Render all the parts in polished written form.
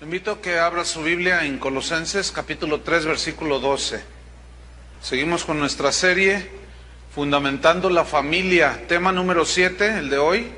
Le invito a que abra su Biblia en Colosenses capítulo 3, versículo 12. Seguimos con nuestra serie Fundamentando la Familia. Tema número 7, el de hoy,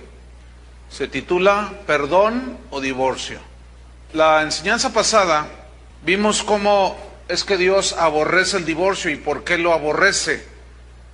se titula Perdón o Divorcio. La enseñanza pasada vimos cómo es que Dios aborrece el divorcio y por qué lo aborrece.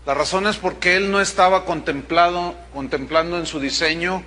La razón es porque Él no estaba contemplando en su diseño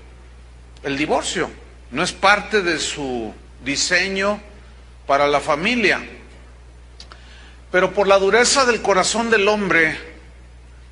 el divorcio. No es parte de su diseño para la familia. Pero por la dureza del corazón del hombre,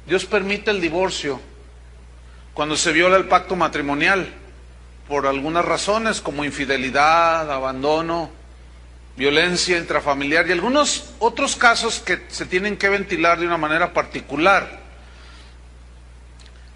Dios permite el divorcio cuando se viola el pacto matrimonial, por algunas razones como infidelidad, abandono, violencia intrafamiliar y algunos otros casos que se tienen que ventilar de una manera particular.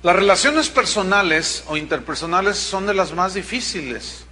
Las relaciones personales o interpersonales son de las más difíciles.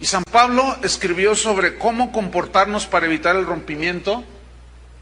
Y San Pablo escribió sobre cómo comportarnos para evitar el rompimiento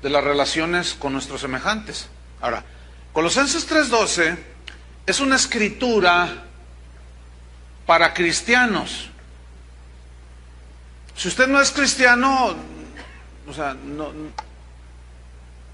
de las relaciones con nuestros semejantes. Ahora, Colosenses 3:12 es una escritura para cristianos. Si usted no es cristiano,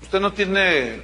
usted no tiene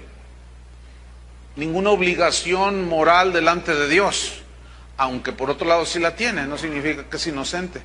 ninguna obligación moral delante de Dios, aunque por otro lado sí la tiene, no significa que es inocente.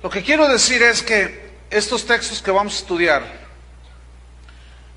Lo que quiero decir es que estos textos que vamos a estudiar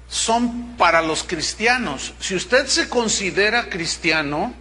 son para los cristianos. Si usted se considera cristiano,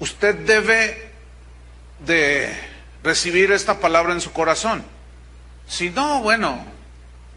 usted debe de recibir esta palabra en su corazón. Si no, bueno,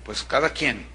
pues cada quien.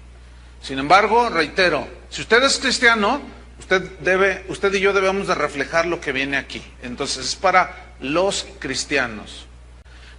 Sin embargo, reitero, si usted es cristiano, usted y yo debemos de reflejar lo que viene aquí. Entonces es para los cristianos.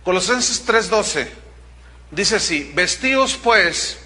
Colosenses 3:12 dice así: vestíos pues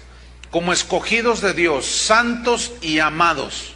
como escogidos de Dios, santos y amados.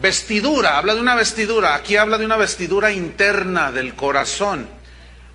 Vestidura, habla de una vestidura, aquí habla de una vestidura interna del corazón.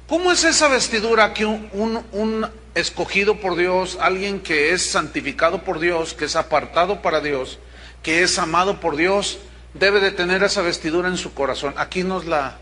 ¿Cómo es esa vestidura que un escogido por Dios, alguien que es santificado por Dios, que es apartado para Dios, que es amado por Dios, debe de tener esa vestidura en su corazón? Aquí nos la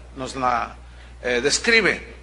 describe.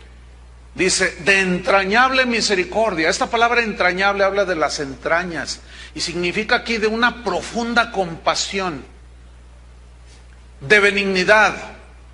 Dice, de entrañable misericordia. Esta palabra entrañable habla de las entrañas y significa aquí de una profunda compasión, de benignidad,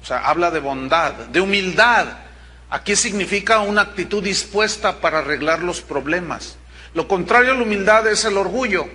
o sea, habla de bondad, de humildad. Aquí significa una actitud dispuesta para arreglar los problemas. Lo contrario a la humildad es el orgullo.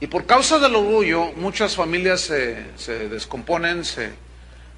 Y por causa del orgullo, muchas familias se descomponen, se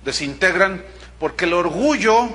desintegran, porque el orgullo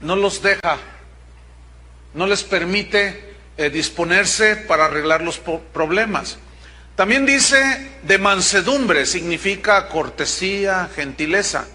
no los deja, no les permite disponerse para arreglar los problemas. También dice de mansedumbre, significa cortesía, gentileza.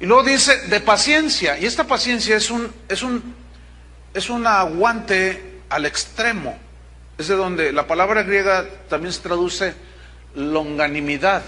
Y luego dice de paciencia, y esta paciencia es un aguante al extremo. Es de donde la palabra griega también se traduce longanimidad.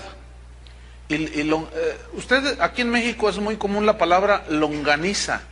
Usted aquí en México es muy común la palabra longaniza.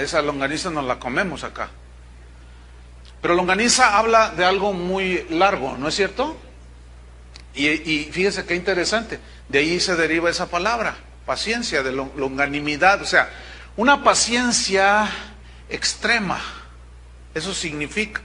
Esa longaniza nos la comemos acá. Pero longaniza habla de algo muy largo, ¿no es cierto? Y fíjese qué interesante, de ahí se deriva esa palabra, paciencia, de longanimidad, o sea, una paciencia extrema, eso significa.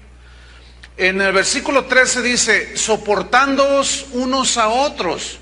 En el versículo 13 dice, soportándoos unos a otros.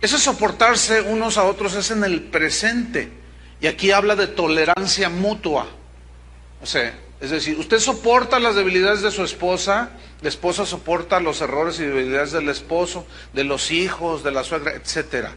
Ese soportarse unos a otros es en el presente. Y aquí habla de tolerancia mutua. O sea, es decir, usted soporta las debilidades de su esposa, la esposa soporta los errores y debilidades del esposo, de los hijos, de la suegra, etc.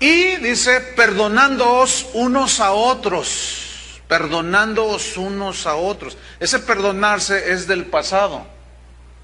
Y dice, perdonándoos unos a otros. Perdonándoos unos a otros. Ese perdonarse es del pasado.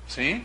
¿Sí?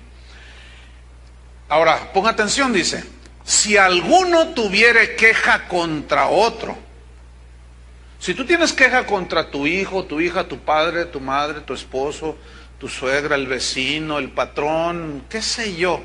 Ahora, ponga atención, dice, si alguno tuviere queja contra otro. Si tú tienes queja contra tu hijo, tu hija, tu padre, tu madre, tu esposo, tu suegra, el vecino, el patrón, qué sé yo.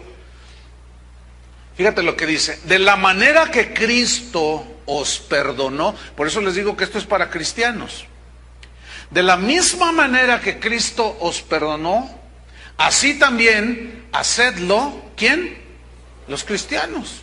Fíjate lo que dice, de la manera que Cristo os perdonó, por eso les digo que esto es para cristianos. De la misma manera que Cristo os perdonó, así también hacedlo, ¿quién? Los cristianos.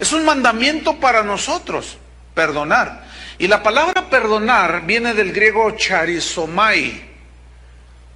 Es un mandamiento para nosotros. perdonar. Y la palabra perdonar viene del griego charizomai,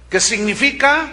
que significa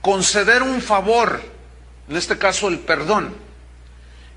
conceder un favor, en este caso el perdón.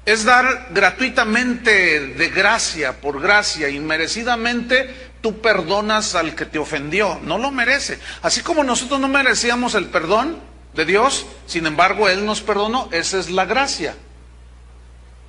Es dar gratuitamente, de gracia, por gracia, inmerecidamente, tú perdonas al que te ofendió, no lo merece. Así como nosotros no merecíamos el perdón de Dios, sin embargo Él nos perdonó, esa es la gracia.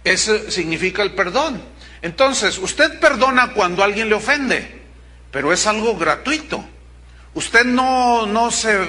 Eso significa el perdón. Entonces, usted perdona cuando alguien le ofende, pero es algo gratuito. Usted no se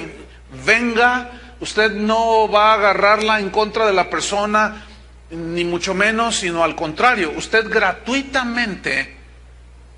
venga, usted no va a agarrarla en contra de la persona, ni mucho menos, sino al contrario, usted gratuitamente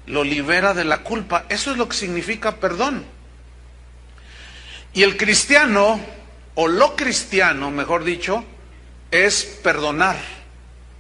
lo libera de la culpa. Eso es lo que significa perdón. Y el cristiano, o lo cristiano, mejor dicho, es perdonar.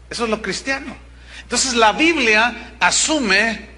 Eso es lo cristiano. Entonces la Biblia asume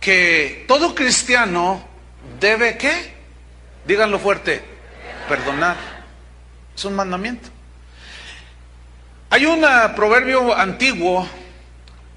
que todo cristiano debe, ¿qué? Díganlo fuerte, perdonar. Es un mandamiento. Hay un proverbio antiguo,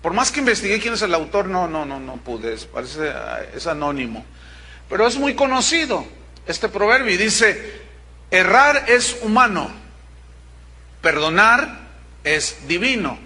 por más que investigué quién es el autor, no pude, parece, es anónimo, pero es muy conocido este proverbio y dice: errar es humano, perdonar es divino.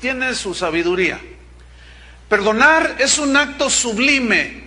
Tiene su sabiduría. Perdonar es un acto sublime,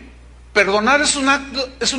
perdonar es un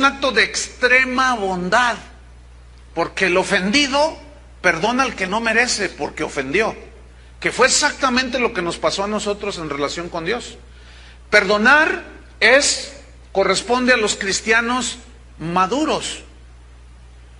acto de extrema bondad, porque el ofendido perdona al que no merece porque ofendió, que fue exactamente lo que nos pasó a nosotros en relación con Dios. Perdonar corresponde a los cristianos maduros,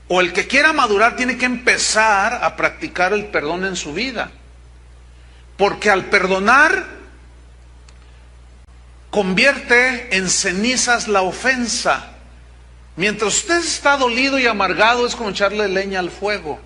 o el que quiera madurar tiene que empezar a practicar el perdón en su vida, porque al perdonar convierte en cenizas la ofensa. Mientras usted está dolido y amargado, es como echarle leña al fuego.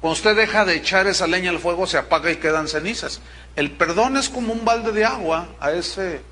Cuando usted deja de echar esa leña al fuego, se apaga y quedan cenizas. El perdón es como un balde de agua a ese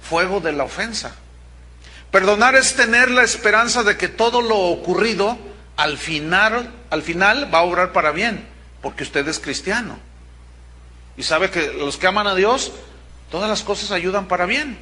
fuego de la ofensa. Perdonar es tener la esperanza de que todo lo ocurrido al final va a obrar para bien, porque usted es cristiano. Y sabe que los que aman a Dios, todas las cosas ayudan para bien.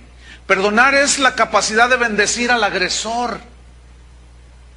Perdonar es la capacidad de bendecir al agresor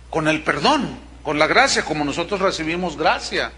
con el perdón, con la gracia, como nosotros recibimos gracia,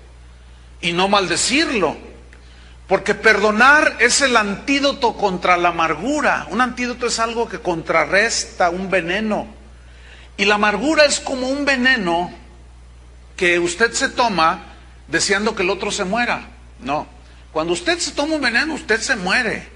y no maldecirlo, porque perdonar es el antídoto contra la amargura. Un antídoto es algo que contrarresta un veneno, y la amargura es como un veneno que usted se toma deseando que el otro se muera. No, cuando usted se toma un veneno, usted se muere.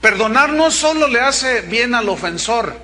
Perdonar no solo le hace bien al ofensor,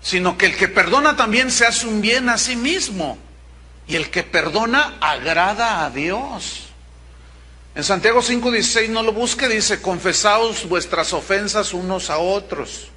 sino que el que perdona también se hace un bien a sí mismo. Y el que perdona agrada a Dios. En Santiago 5:16, no lo busque, dice: confesaos vuestras ofensas unos a otros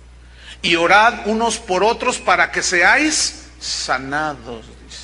y orad unos por otros para que seáis sanados, dice.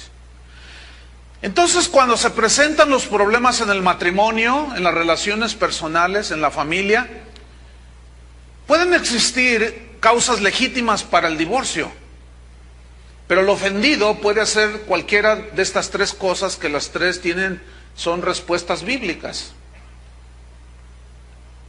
Entonces, cuando se presentan los problemas en el matrimonio, en las relaciones personales, en la familia, pueden existir causas legítimas para el divorcio, pero el ofendido puede hacer cualquiera de estas tres cosas, que las tres son respuestas bíblicas.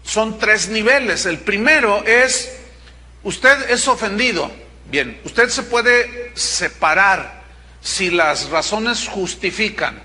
Son tres niveles. El primero es: usted es ofendido. Bien, usted se puede separar si las razones justifican.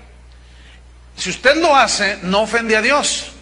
Si usted lo hace, no ofende a Dios.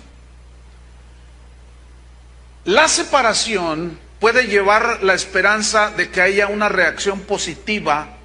La separación puede llevar la esperanza de que haya una reacción positiva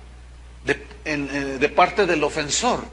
de parte del ofensor.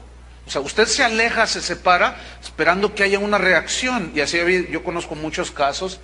O sea, usted se aleja, se separa, esperando que haya una reacción. Y así yo conozco muchos casos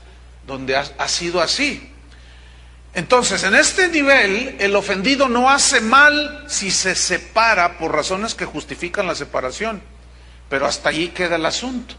donde ha sido así. Entonces, en este nivel, el ofendido no hace mal si se separa por razones que justifican la separación. Pero hasta allí queda el asunto.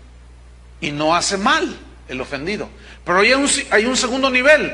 Y no hace mal el ofendido. Pero hay un segundo nivel,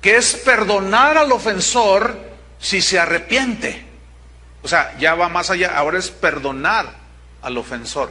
que es perdonar al ofensor si se arrepiente. O sea, ya va más allá, ahora es perdonar al ofensor.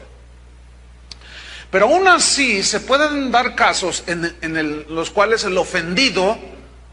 Pero aún así se pueden dar casos en los cuales el ofendido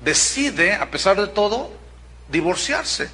decide, a pesar de todo, divorciarse.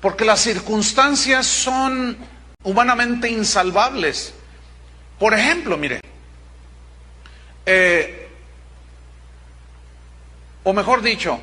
Porque las circunstancias son humanamente insalvables. Por ejemplo, mire, O mejor dicho,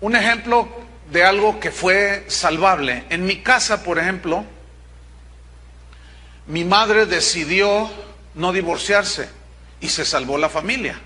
un ejemplo de algo que fue salvable. En mi casa, por ejemplo, mi madre decidió no divorciarse y se salvó la familia.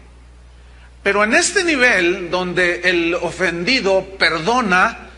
Pero en este nivel donde el ofendido perdona,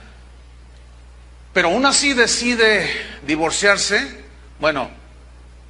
pero aún así decide divorciarse, bueno,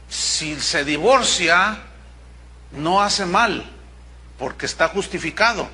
si se divorcia, no hace mal, porque está justificado.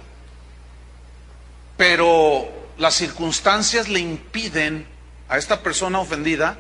Pero las circunstancias le impiden a esta persona ofendida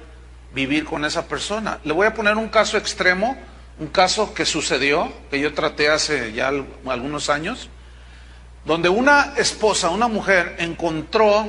vivir con esa persona. Le voy a poner un caso extremo, un caso que sucedió, que yo traté hace ya algunos años, donde una esposa, una mujer, encontró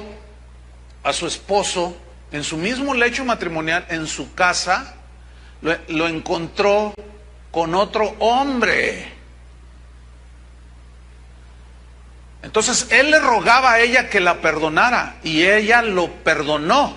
a su esposo en su mismo lecho matrimonial, en su casa, lo encontró con otro hombre. Entonces él le rogaba a ella que la perdonara y ella lo perdonó,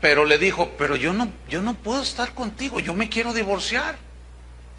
pero le dijo, pero yo no puedo estar contigo, yo me quiero divorciar.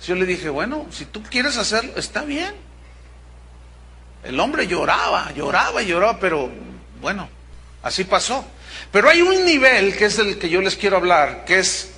Yo le dije, bueno, si tú quieres hacerlo, está bien. El hombre lloraba, pero bueno, así pasó. Pero hay un nivel que es del que yo les quiero hablar, que es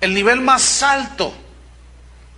el nivel más alto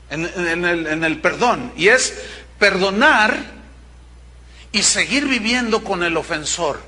en el perdón, y es perdonar y seguir viviendo con el ofensor,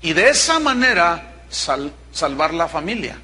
y de esa manera salvar la familia.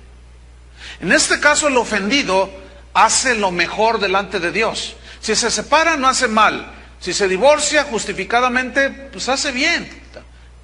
En este caso el ofendido hace lo mejor delante de Dios. Si se separa, no hace mal. Si se divorcia justificadamente, pues hace bien.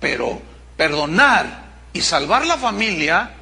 Pero perdonar y salvar la familia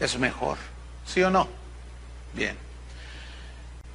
es mejor, ¿sí o no? Bien.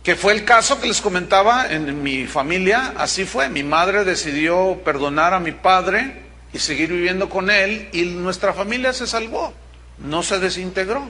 Que fue el caso que les comentaba en mi familia, así fue. Mi madre decidió perdonar a mi padre y seguir viviendo con él, y nuestra familia se salvó, no se desintegró.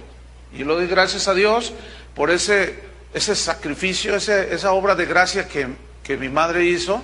Y lo doy gracias a Dios por ese sacrificio, esa obra de gracia que mi madre hizo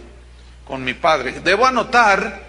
con mi padre. Debo anotar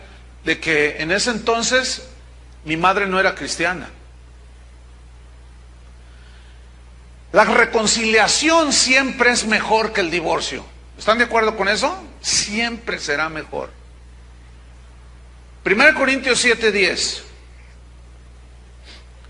de que en ese entonces mi madre no era cristiana. La reconciliación siempre es mejor que el divorcio. ¿Están de acuerdo con eso? Siempre será mejor. 1 Corintios 7:10.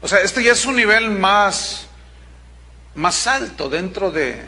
O sea, este ya es un nivel más alto dentro de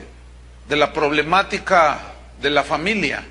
la problemática de la familia.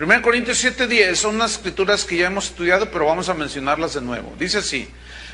1 Corintios 7:10 son unas escrituras que ya hemos estudiado, pero vamos a mencionarlas de nuevo. Dice así: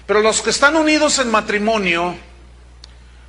pero los que están unidos en matrimonio,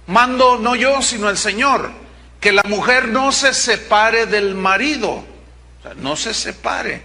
mando no yo, sino el Señor, que la mujer no se separe del marido. O sea, no se separe.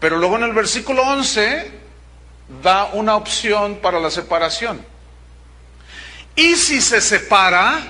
Pero luego en el versículo 11 da una opción para la separación. Y si se separa,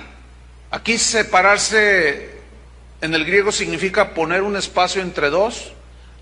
aquí separarse en el griego significa poner un espacio entre dos,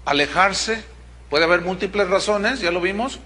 alejarse. Puede haber múltiples razones, ya lo vimos.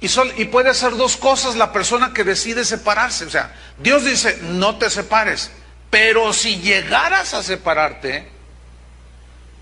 Y puede hacer dos cosas la persona que decide separarse. O sea, Dios dice, no te separes. Pero si llegaras a separarte,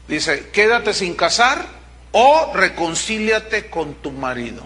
dice, quédate sin casar o reconcíliate con tu marido.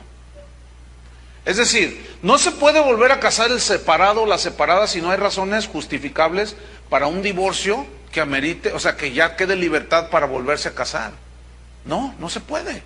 Es decir, no se puede volver a casar el separado o la separada si no hay razones justificables para un divorcio que amerite, o sea, que ya quede libertad para volverse a casar. No, no se puede.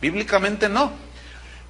Bíblicamente no.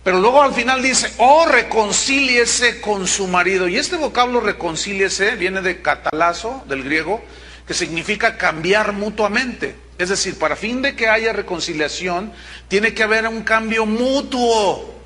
Pero luego al final dice, reconcíliese con su marido. Y este vocablo reconcíliese viene de catalazo, del griego, que significa cambiar mutuamente. Es decir, para fin de que haya reconciliación, tiene que haber un cambio mutuo.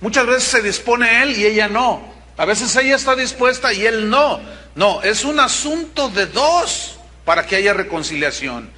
Muchas veces se dispone él y ella no. A veces ella está dispuesta y él no. No, es un asunto de dos para que haya reconciliación.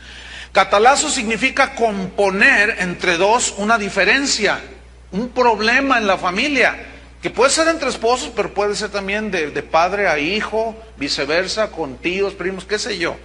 Catalazo significa componer entre dos una diferencia, un problema en la familia, que puede ser entre esposos, pero puede ser también de padre a hijo, viceversa, con tíos, primos, qué sé yo.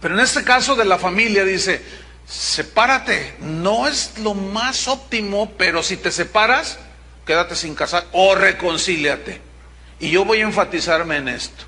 Pero en este caso de la familia dice, sepárate, no es lo más óptimo, pero si te separas, quédate sin casar o reconcíliate. Y yo voy a enfatizarme en esto.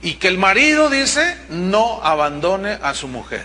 Y que el marido dice, no abandone a su mujer.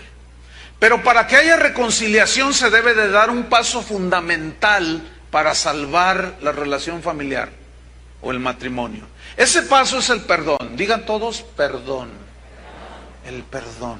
Pero para que haya reconciliación se debe de dar un paso fundamental para salvar la relación familiar o el matrimonio. Ese paso es el perdón. Digan todos, perdón. El perdón.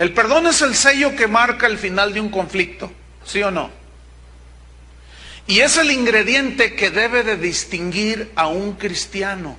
El perdón es el sello que marca el final de un conflicto, ¿sí o no? Y es el ingrediente que debe de distinguir a un cristiano.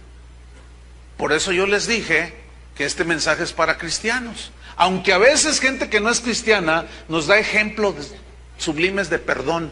Por eso yo les dije que este mensaje es para cristianos. Aunque a veces gente que no es cristiana nos da ejemplos sublimes de perdón.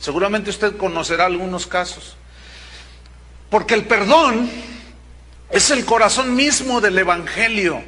Seguramente usted conocerá algunos casos. Porque el perdón es el corazón mismo del Evangelio.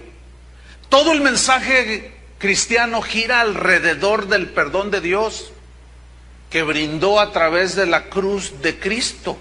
Todo el mensaje cristiano gira alrededor del perdón de Dios que brindó a través de la cruz de Cristo.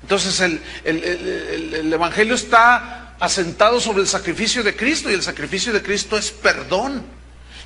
Entonces el Evangelio está asentado sobre el sacrificio de Cristo, y el sacrificio de Cristo es perdón.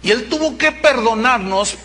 Y Él tuvo que perdonarnos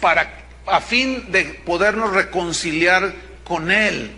a fin de podernos reconciliar con Él.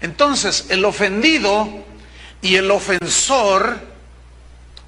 Entonces el ofendido y el ofensor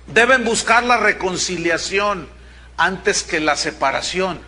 deben buscar la reconciliación antes que la separación,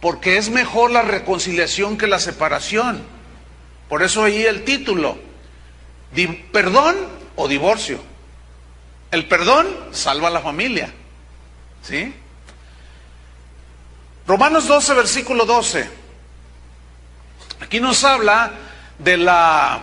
porque es mejor la reconciliación que la separación. Por eso ahí el título, perdón o divorcio. El perdón salva a la familia, ¿sí? Romanos 12, versículo 12. Aquí nos habla de la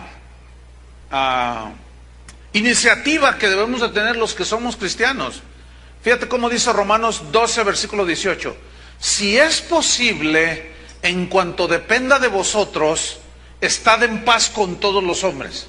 iniciativa que debemos de tener los que somos cristianos. Fíjate cómo dice Romanos 12, versículo 18. Si es posible, en cuanto dependa de vosotros, estad en paz con todos los hombres.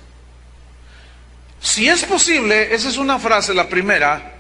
Si es posible, esa es una frase, la primera,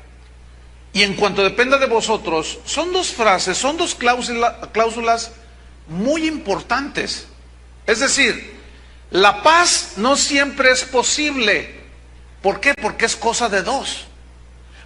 y en cuanto dependa de vosotros, son dos frases, son dos cláusulas muy importantes. Es decir, la paz no siempre es posible. ¿Por qué? Porque es cosa de dos.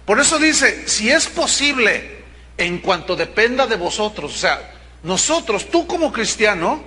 Por eso dice, si es posible, en cuanto dependa de vosotros. O sea, nosotros, tú como cristiano,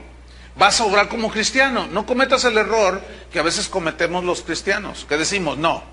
vas a obrar como cristiano. No cometas el error que a veces cometemos los cristianos, que decimos, no,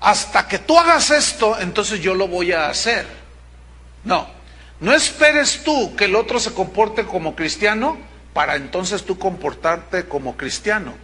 hasta que tú hagas esto, entonces yo lo voy a hacer. No, no esperes tú que el otro se comporte como cristiano para entonces tú comportarte como cristiano.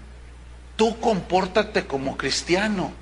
Tú compórtate como cristiano,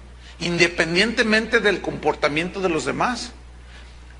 independientemente del comportamiento de los demás.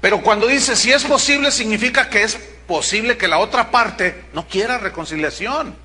Pero cuando dice si es posible, significa que es posible que la otra parte no quiera reconciliación,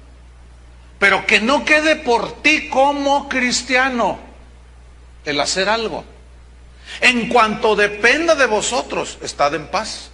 pero que no quede por ti como cristiano el hacer algo. En cuanto dependa de vosotros, estad en paz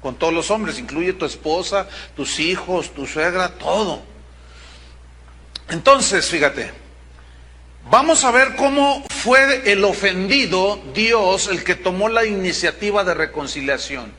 con todos los hombres, incluye tu esposa, tus hijos, tu suegra, todo. Entonces, fíjate, vamos a ver cómo fue el ofendido, Dios, el que tomó la iniciativa de reconciliación.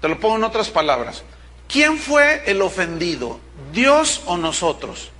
Te lo pongo en otras palabras. ¿Quién fue el ofendido? ¿Dios o nosotros?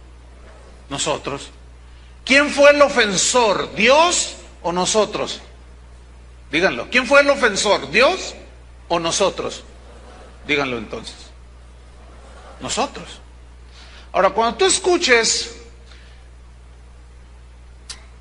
Nosotros. ¿Quién fue el ofensor? ¿Dios o nosotros? Díganlo. ¿Quién fue el ofensor? ¿Dios o nosotros? Díganlo entonces. Nosotros. Ahora, cuando tú escuches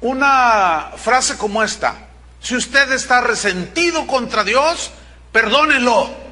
una frase como esta, si usted está resentido contra Dios, perdónelo.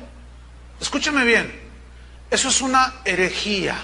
Escúchame bien, eso es una herejía.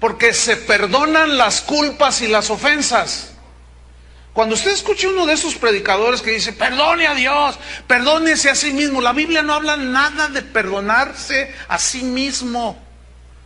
Porque se perdonan las culpas y las ofensas. Cuando usted escuche uno de esos predicadores que dice, perdone a Dios, perdónese a sí mismo, la Biblia no habla nada de perdonarse a sí mismo,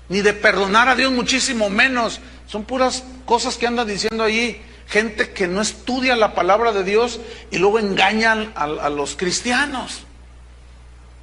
ni de perdonar a Dios, muchísimo menos. Son puras cosas que anda diciendo allí gente que no estudia la palabra de Dios y luego engañan a los cristianos.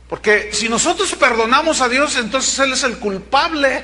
Porque si nosotros perdonamos a Dios, entonces Él es el culpable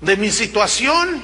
de mi situación.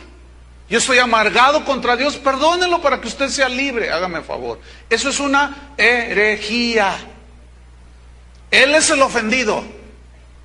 Yo estoy amargado contra Dios, perdónelo para que usted sea libre, hágame favor. Eso es una herejía. Él es el ofendido,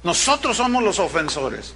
nosotros somos los ofensores.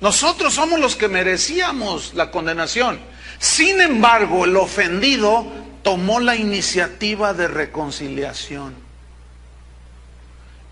Nosotros somos los que merecíamos la condenación. Sin embargo, el ofendido tomó la iniciativa de reconciliación.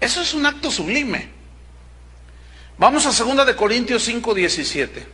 Eso es un acto sublime. Vamos a 2 Corintios 5, 17.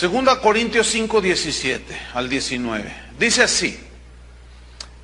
2 Corintios 5, 17 al 19. Dice así: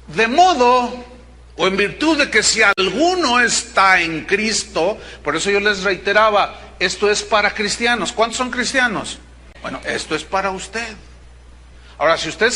de modo, o en virtud de que si alguno está en Cristo, por eso yo les reiteraba, esto es para cristianos. ¿Cuántos son cristianos? Bueno, esto es para usted. Ahora, si usted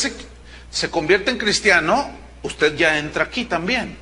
se convierte en cristiano, usted ya entra aquí también.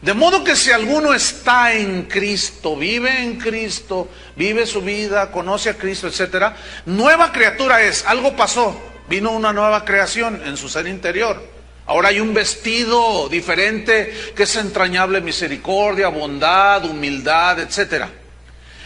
De modo que si alguno está en Cristo, vive su vida, conoce a Cristo, etcétera, nueva criatura es. Algo pasó, vino una nueva creación en su ser interior. Ahora hay un vestido diferente que es entrañable misericordia, bondad, humildad, etcétera.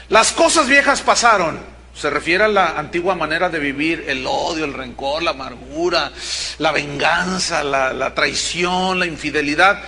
Las cosas viejas pasaron. Se refiere a la antigua manera de vivir, el odio, el rencor, la amargura, la venganza, la traición, la infidelidad.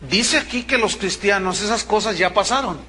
Dice aquí que los cristianos, esas cosas ya pasaron.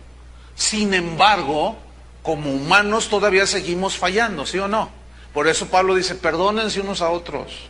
Sin embargo, como humanos todavía seguimos fallando, ¿sí o no? Por eso Pablo dice, perdónense unos a otros,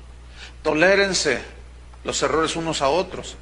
tolérense los errores unos a otros.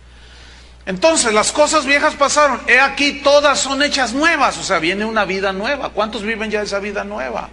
Entonces, las cosas viejas pasaron, he aquí todas son hechas nuevas, o sea, viene una vida nueva. ¿Cuántos viven ya esa vida nueva?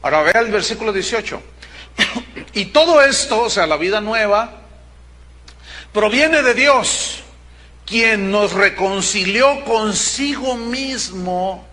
Ahora vea el versículo 18. Y todo esto, o sea, la vida nueva, proviene de Dios, quien nos reconcilió consigo mismo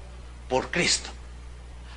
por Cristo.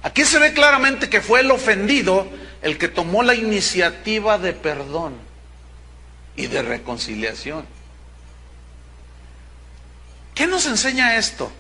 Aquí se ve claramente que fue el ofendido el que tomó la iniciativa de perdón y de reconciliación. ¿Qué nos enseña esto?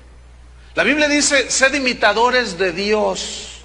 La Biblia dice, sed imitadores de Dios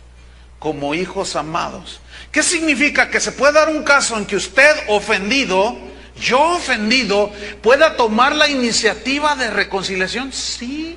como hijos amados. ¿Qué significa? Que se puede dar un caso en que usted ofendido, yo ofendido, pueda tomar la iniciativa de reconciliación. Sí.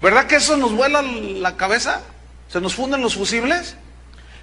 ¿Verdad que eso nos vuela la cabeza? ¿Se nos funden los fusibles?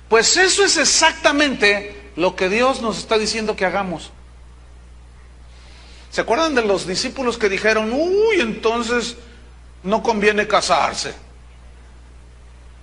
Pues eso es exactamente lo que Dios nos está diciendo que hagamos. ¿Se acuerdan de los discípulos que dijeron, uy, entonces no conviene casarse?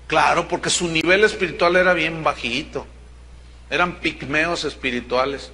Claro, porque su nivel espiritual era bien bajito. Eran pigmeos espirituales.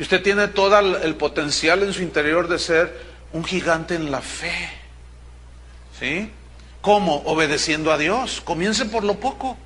Y usted tiene todo el potencial en su interior de ser un gigante en la fe. ¿Sí? ¿Cómo? Obedeciendo a Dios. Comience por lo poco.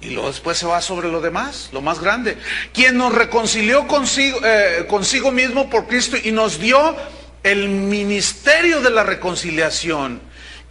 Y luego después se va sobre lo demás, lo más grande. Quien nos reconcilió consigo mismo por Cristo y nos dio el ministerio de la reconciliación.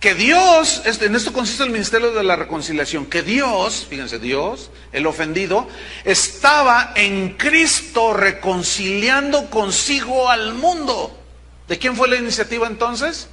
Que Dios, en esto consiste el ministerio de la reconciliación, que Dios, fíjense, Dios, el ofendido, estaba en Cristo reconciliando consigo al mundo. ¿De quién fue la iniciativa entonces?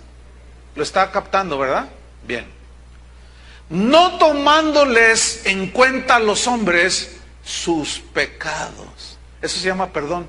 Lo está captando, ¿verdad? Bien. No tomándoles en cuenta a los hombres sus pecados. Eso se llama perdón.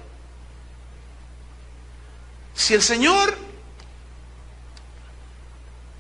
Si el Señor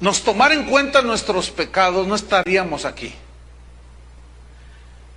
nos tomara en cuenta nuestros pecados, no estaríamos aquí.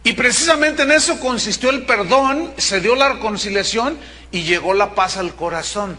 Y precisamente en eso consistió el perdón, se dio la reconciliación y llegó la paz al corazón.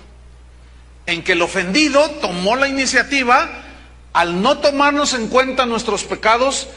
En que el ofendido tomó la iniciativa. Al no tomarnos en cuenta nuestros pecados,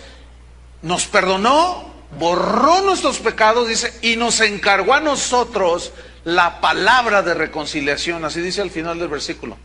nos perdonó, borró nuestros pecados, dice, y nos encargó a nosotros la palabra de reconciliación. Así dice al final del versículo.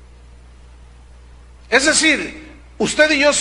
Es decir, usted y yo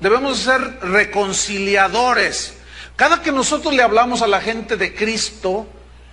debemos ser reconciliadores. Cada que nosotros le hablamos a la gente de Cristo,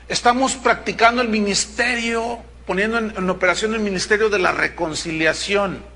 estamos practicando el ministerio, poniendo en operación el ministerio de la reconciliación.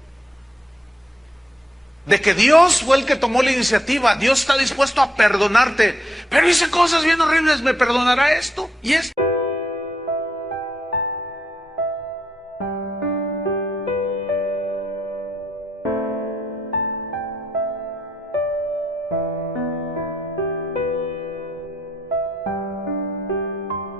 De que Dios fue el que tomó la iniciativa. Dios está dispuesto a perdonarte. Pero hice cosas bien horribles, ¿me perdonará esto y esto?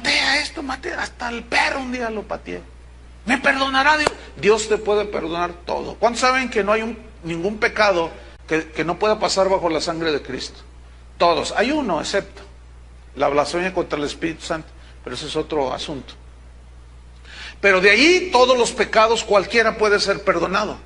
maté a esto, maté hasta el perro, un día lo pateé. ¿Me perdonará Dios? Dios te puede perdonar todo. ¿Cuántos saben que no hay ningún pecado que no pueda pasar bajo la sangre de Cristo? Todos. Hay uno, excepto la blasfemia contra el Espíritu Santo, pero ese es otro asunto. Pero de ahí todos los pecados, cualquiera puede ser perdonado.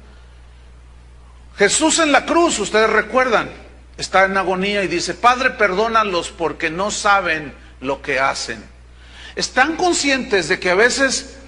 Jesús en la cruz, ustedes recuerdan, está en agonía y dice: Padre, perdónalos porque no saben lo que hacen. ¿Están conscientes de que a veces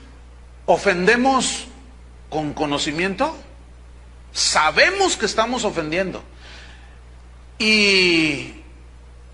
ofendemos con conocimiento? Sabemos que estamos ofendiendo y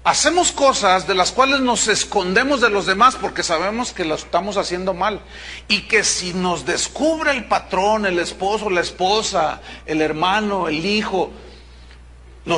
hacemos cosas de las cuales nos escondemos de los demás porque sabemos que lo estamos haciendo mal, y que si nos descubre el patrón, el esposo, la esposa, el hermano, el hijo,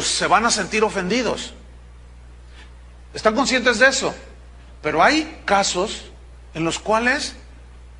se van a sentir ofendidos. ¿Están conscientes de eso? Pero hay casos en los cuales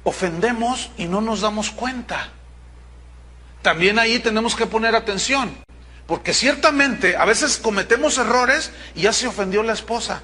ofendemos y no nos damos cuenta. También ahí tenemos que poner atención, porque ciertamente a veces cometemos errores y ya se ofendió la esposa.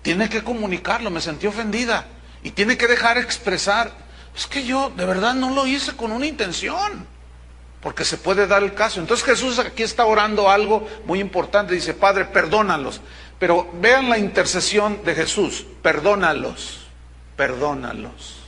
Tiene que comunicarlo: me sentí ofendida, y tiene que dejar expresar: es que yo de verdad no lo hice con una intención, porque se puede dar el caso. Entonces Jesús aquí está orando algo muy importante, dice: Padre, perdónalos. Pero vean la intercesión de Jesús: perdónalos, perdónalos.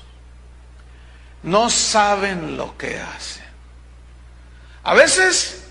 No saben lo que hacen. A veces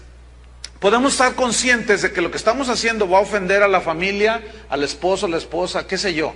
podemos estar conscientes de que lo que estamos haciendo va a ofender a la familia, al esposo, a la esposa, qué sé yo.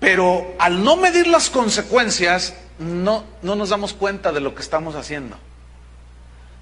Pero al no medir las consecuencias, no nos damos cuenta de lo que estamos haciendo.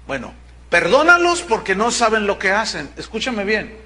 Bueno, perdónalos porque no saben lo que hacen. Escúchame bien.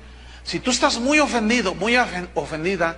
Si tú estás muy ofendido, muy ofendida,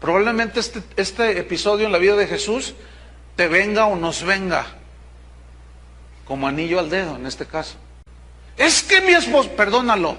probablemente este episodio en la vida de Jesús te venga o nos venga como anillo al dedo en este caso. Es que mi esposo, perdónalo,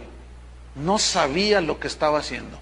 no sabía lo que estaba haciendo.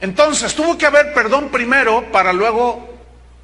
Entonces tuvo que haber perdón primero para luego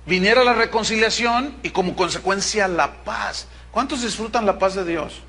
viniera la reconciliación y como consecuencia la paz. ¿Cuántos disfrutan la paz de Dios?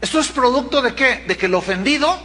¿Esto es producto de qué? De que el ofendido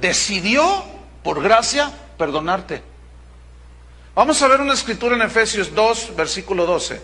decidió por gracia perdonarte. Vamos a ver una escritura en Efesios 2, versículo 12.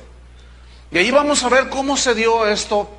Y ahí vamos a ver cómo se dio esto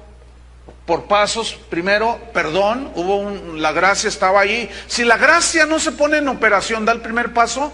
por pasos. Primero, perdón, la gracia estaba ahí. Si la gracia no se pone en operación, da el primer paso,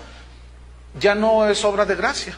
ya no es obra de gracia.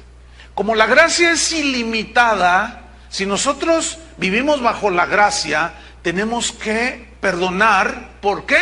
Como la gracia es ilimitada, si nosotros vivimos bajo la gracia, tenemos que perdonar. ¿Por qué?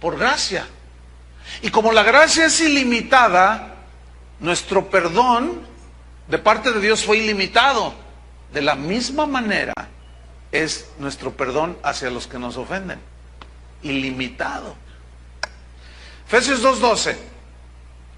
Por gracia. Y como la gracia es ilimitada, nuestro perdón de parte de Dios fue ilimitado. De la misma manera es nuestro perdón hacia los que nos ofenden, ilimitado. Efesios 2:12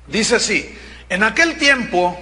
dice así: en aquel tiempo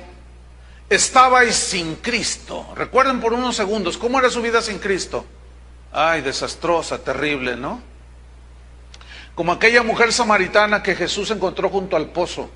estabais sin Cristo. Recuerden por unos segundos, ¿cómo era su vida sin Cristo? Ay, desastrosa, terrible, ¿no? Como aquella mujer samaritana que Jesús encontró junto al pozo.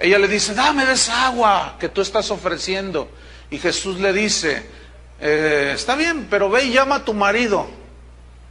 Ella le dice: dame de esa agua que tú estás ofreciendo. Y Jesús le dice: está bien, pero ve y llama a tu marido.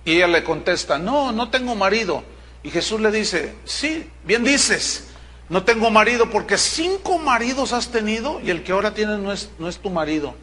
Y ella le contesta: no tengo marido. Y Jesús le dice: sí, bien dices, no tengo marido, porque 5 maridos has tenido y el que ahora tienes no es tu marido.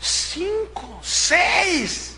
5, 6.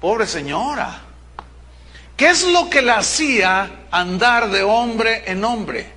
Pobre señora. ¿Qué es lo que la hacía andar de hombre en hombre?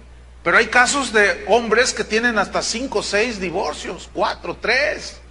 Pero hay casos de hombres que tienen hasta 5, 6 divorcios, 4, 3.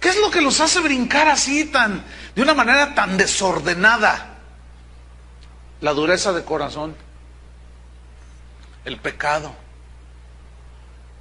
¿Qué es lo que los hace brincar así de una manera tan desordenada? La dureza de corazón, el pecado,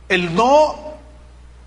el no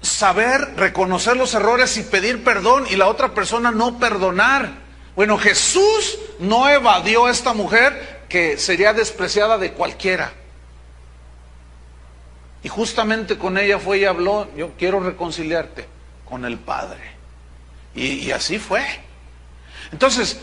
saber reconocer los errores y pedir perdón, y la otra persona no perdonar. Bueno, Jesús no evadió a esta mujer que sería despreciada de cualquiera. Y justamente con ella fue y habló: yo quiero reconciliarte con el Padre. Y así fue. Entonces,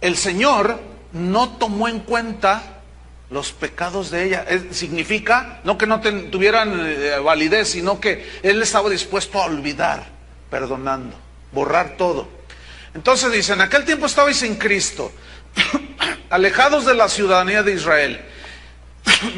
el Señor no tomó en cuenta los pecados de ella. Significa, no que no tuvieran validez, sino que Él estaba dispuesto a olvidar, perdonando, borrar todo. Entonces dice: en aquel tiempo estabais sin Cristo, alejados de la ciudadanía de Israel,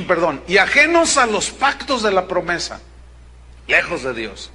perdón, y ajenos a los pactos de la promesa, lejos de Dios,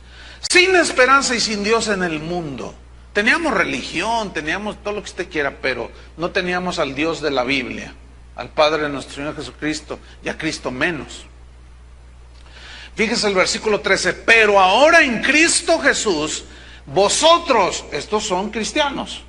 sin esperanza y sin Dios en el mundo. Teníamos religión, teníamos todo lo que usted quiera, pero no teníamos al Dios de la Biblia, al Padre de nuestro Señor Jesucristo, y a Cristo menos. Fíjese el versículo 13, pero ahora en Cristo Jesús, vosotros, estos son cristianos,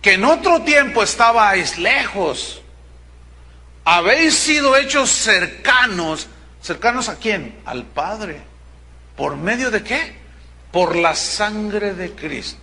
que en otro tiempo estabais lejos, habéis sido hechos cercanos. ¿Cercanos a quién? Al Padre. ¿Por medio de qué? Por la sangre de Cristo.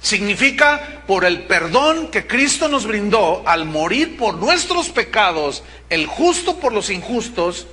Significa por el perdón que Cristo nos brindó al morir por nuestros pecados, el justo por los injustos,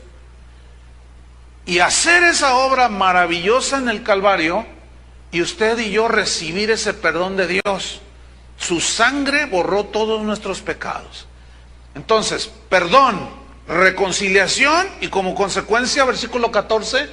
y hacer esa obra maravillosa en el Calvario, y usted y yo recibir ese perdón de Dios. Su sangre borró todos nuestros pecados. Entonces, perdón, reconciliación, y como consecuencia, versículo 14,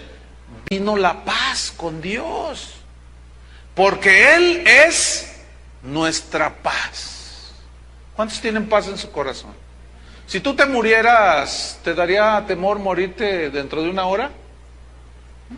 vino la paz con Dios, porque Él es nuestra paz. ¿Cuántos tienen paz en su corazón? Si tú te murieras, ¿te daría temor morirte dentro de una hora?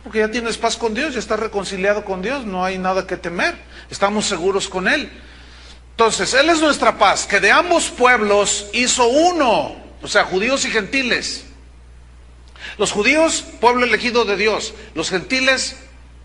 Porque ya tienes paz con Dios, ya estás reconciliado con Dios, no hay nada que temer, estamos seguros con Él. Entonces, Él es nuestra paz, que de ambos pueblos hizo uno, o sea, judíos y gentiles. Los judíos, pueblo elegido de Dios, los gentiles,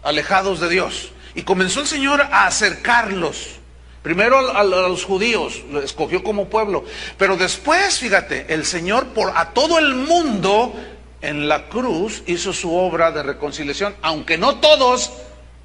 alejados de Dios. Y comenzó el Señor a acercarlos. Primero a los judíos, los escogió como pueblo, pero después, fíjate, el Señor a todo el mundo en la cruz hizo su obra de reconciliación, aunque no todos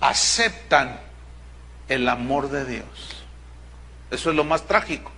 aceptan el amor de Dios. Eso es lo más trágico.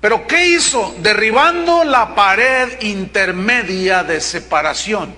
Pero ¿qué hizo? Derribando la pared intermedia de separación.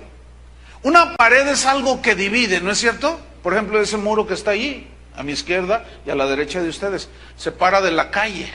Una pared es algo que divide, ¿no es cierto? Por ejemplo, ese muro que está allí, a mi izquierda y a la derecha de ustedes, separa de la calle.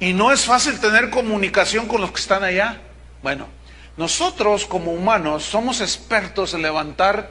Y no es fácil tener comunicación con los que están allá. Bueno, nosotros como humanos somos expertos en levantar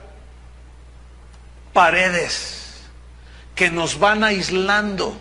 paredes que nos van aislando.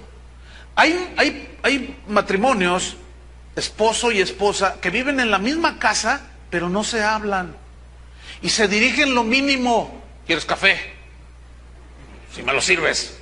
Hay matrimonios, esposo y esposa, que viven en la misma casa, pero no se hablan. Y se dirigen lo mínimo. ¿Quieres café? Si me lo sirves.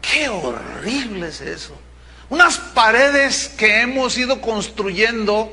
¡Qué horrible es eso! Unas paredes que hemos ido construyendo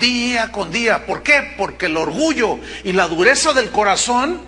día con día. ¿Por qué? Porque el orgullo y la dureza del corazón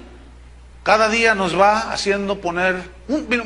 cada día nos va haciendo poner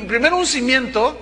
primero un cimiento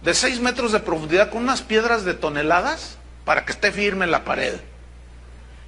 de 6 metros de profundidad con unas piedras de toneladas para que esté firme la pared.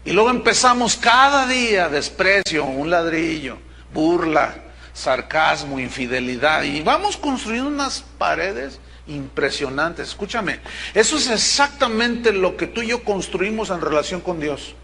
Y luego empezamos cada día desprecio, un ladrillo, burla, sarcasmo, infidelidad, y vamos construyendo unas paredes impresionantes. Escúchame, eso es exactamente lo que tú y yo construimos en relación con Dios.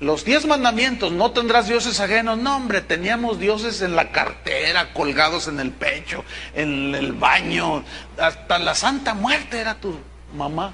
Los 10 mandamientos, no tendrás dioses ajenos. No, hombre, teníamos dioses en la cartera, colgados en el pecho, en el baño, hasta la Santa Muerte era tu mamá.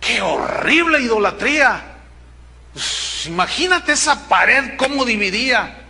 ¡Qué horrible idolatría! Pues, imagínate esa pared cómo dividía.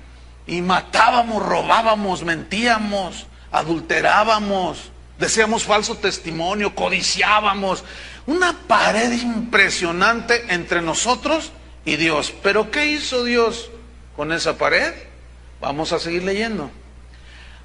Y matábamos, robábamos, mentíamos, adulterábamos, decíamos falso testimonio, codiciábamos. Una pared impresionante entre nosotros y Dios. ¿Pero qué hizo Dios con esa pared? Vamos a seguir leyendo.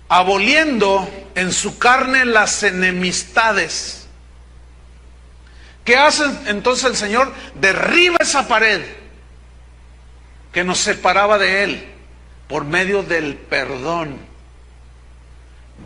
Aboliendo en su carne las enemistades. ¿Qué hace entonces el Señor? Derriba esa pared que nos separaba de Él por medio del perdón.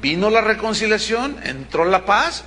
Vino la reconciliación, entró la paz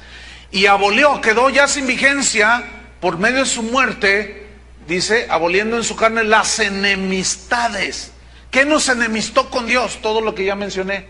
y abolió, quedó ya sin vigencia por medio de su muerte, dice, aboliendo en su carne las enemistades. ¿Qué nos enemistó con Dios? Todo lo que ya mencioné.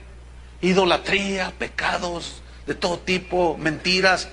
Idolatría, pecados de todo tipo, mentiras.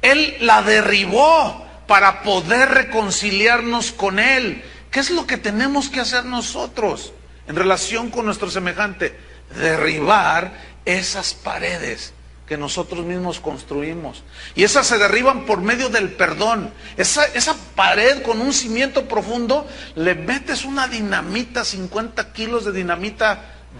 Él la derribó para poder reconciliarnos con Él. ¿Qué es lo que tenemos que hacer nosotros en relación con nuestro semejante? Derribar esas paredes que nosotros mismos construimos. Y esas se derriban por medio del perdón. Esa pared con un cimiento profundo, le metes una dinamita, 50 kilos de dinamita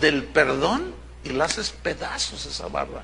del perdón, y la haces pedazos esa barra.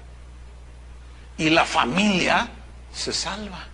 y la familia se salva.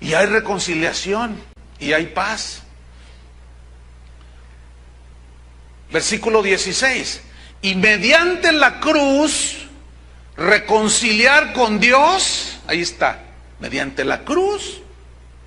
Y hay reconciliación y hay paz. Versículo 16. Y mediante la cruz reconciliar con Dios. Ahí está. Mediante la cruz,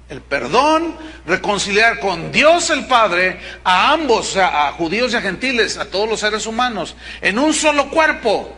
el perdón, reconciliar con Dios el Padre a ambos, o sea, a judíos y a gentiles, a todos los seres humanos, en un solo cuerpo.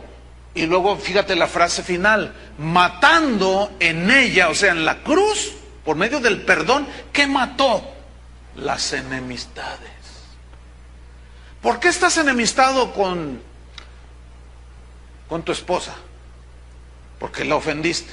Y luego fíjate la frase final, matando en ella, o sea, en la cruz, por medio del perdón, ¿qué mató? Las enemistades. ¿Por qué estás enemistado con tu esposa? Porque la ofendiste.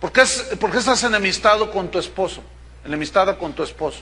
¿Por qué estás enemistado con tu esposo? Enemistada con tu esposo.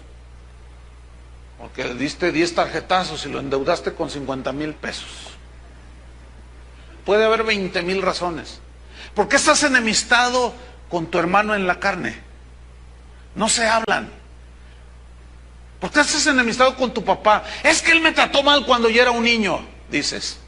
Porque le diste 10 tarjetazos y lo endeudaste con 50,000 pesos. Puede haber 20,000 razones. ¿Por qué estás enemistado con tu hermano en la carne? No se hablan. ¿Por qué estás enemistado con tu papá? Es que él me trató mal cuando yo era un niño, dices.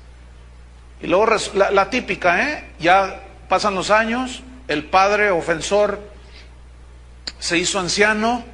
Y luego la típica, ya pasan los años, el padre ofensor se hizo anciano,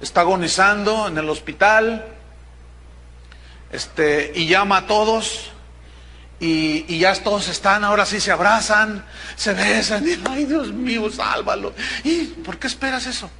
está agonizando en el hospital, y llama a todos, y ya todos están, ahora sí se abrazan, se besan, y ay Dios mío, sálvalo. ¿Y por qué esperas eso?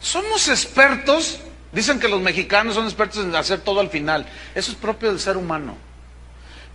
Somos expertos, dicen que los mexicanos son expertos en hacer todo al final. Eso es propio del ser humano.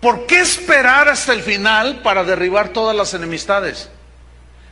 ¿Por qué esperar hasta el final para derribar todas las enemistades?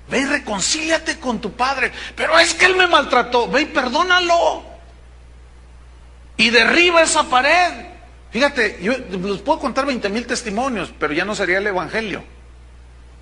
Ve y reconcíliate con tu padre. Pero es que él me maltrató. Ve y perdónalo. Y derriba esa pared. Fíjate, yo les puedo contar 20,000 testimonios, pero ya no sería el evangelio.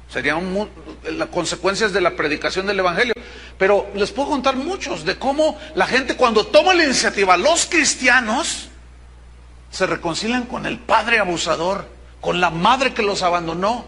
Serían las consecuencias de la predicación del evangelio. Pero les puedo contar muchos de cómo la gente, cuando toma la iniciativa, los cristianos se reconcilian con el padre abusador, con la madre que los abandonó,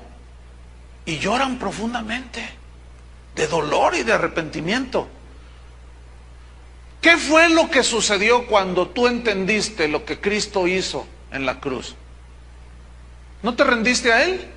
y lloran profundamente de dolor y de arrepentimiento. ¿Qué fue lo que sucedió cuando tú entendiste lo que Cristo hizo en la cruz? ¿No te rendiste a Él?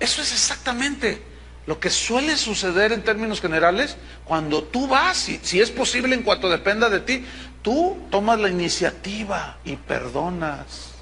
Eso es exactamente lo que suele suceder en términos generales cuando tú vas, si es posible en cuanto dependa de ti, tú tomas la iniciativa y perdonas.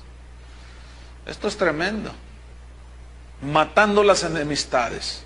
Esto es tremendo. Matando las enemistades.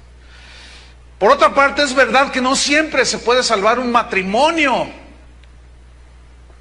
Por otra parte, es verdad que no siempre se puede salvar un matrimonio.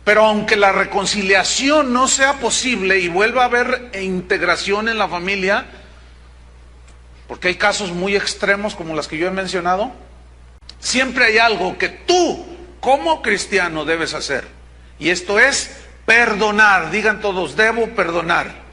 Pero aunque la reconciliación no sea posible y vuelva a haber integración en la familia, porque hay casos muy extremos como los que yo he mencionado, siempre hay algo que tú, como cristiano, debes hacer. Y esto es perdonar. Digan todos, debo perdonar.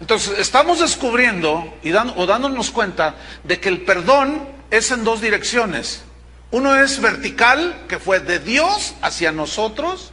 Entonces, estamos descubriendo o dándonos cuenta de que el perdón es en dos direcciones. Uno es vertical, que fue de Dios hacia nosotros,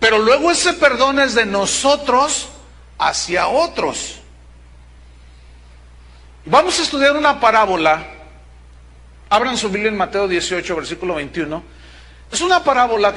pero luego ese perdón es de nosotros hacia otros. Vamos a estudiar una parábola. Abran su Biblia en Mateo 18, versículo 21. Es una parábola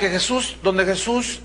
donde Jesús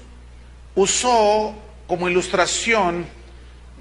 usó como ilustración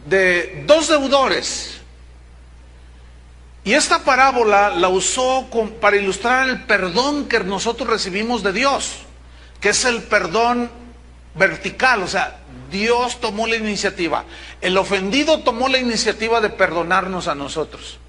de dos deudores. Y esta parábola la usó para ilustrar el perdón que nosotros recibimos de Dios, que es el perdón vertical, o sea, Dios tomó la iniciativa. El ofendido tomó la iniciativa de perdonarnos a nosotros.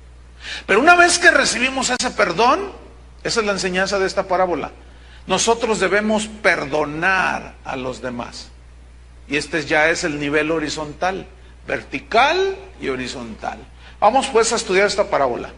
Pero una vez que recibimos ese perdón, esa es la enseñanza de esta parábola, nosotros debemos perdonar a los demás. Y este ya es el nivel horizontal, vertical y horizontal. Vamos pues a estudiar esta parábola.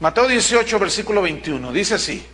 Mateo 18, versículo 21, dice así: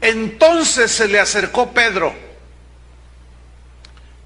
entonces se le acercó Pedro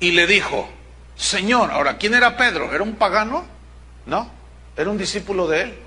y le dijo, Señor. Ahora, ¿quién era Pedro? ¿Era un pagano? No, era un discípulo de él.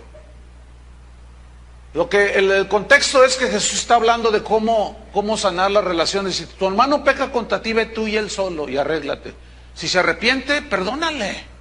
El contexto es que Jesús está hablando de cómo sanar las relaciones. Si tu hermano peca contra ti, ve tú y él solo y arréglate. Si se arrepiente, perdónale.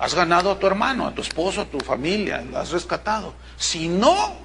Has ganado a tu hermano, a tu esposo, a tu familia, lo has rescatado. Si no,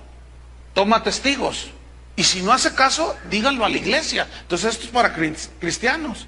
toma testigos. Y si no hace caso, díganlo a la iglesia. Entonces esto es para cristianos.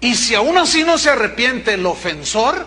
Y si aún así no se arrepiente el ofensor,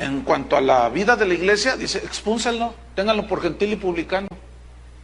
en cuanto a la vida de la iglesia, dice, expúlsenlo, ténganlo por gentil y publicano,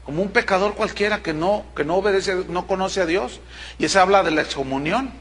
como un pecador cualquiera que no obedece, no conoce a Dios. Y ese habla de la excomunión,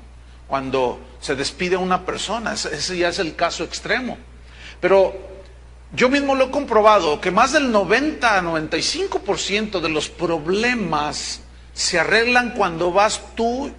cuando se despide a una persona. Ese ya es el caso extremo. Pero yo mismo lo he comprobado, que más del 90-95% de los problemas se arreglan cuando vas tú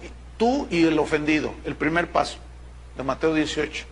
y el ofendido, el primer paso de Mateo 18.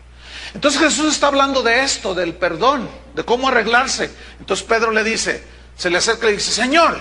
Entonces Jesús está hablando de esto, del perdón, de cómo arreglarse. Entonces Pedro le dice, se le acerca y le dice, Señor,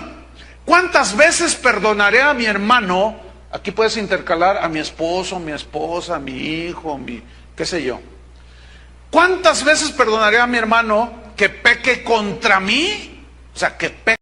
¿cuántas veces perdonaré a mi hermano? Aquí puedes intercalar a mi esposo, mi esposa, mi hijo, qué sé yo. ¿Cuántas veces perdonaré a mi hermano que peque contra mí? O sea, que peque.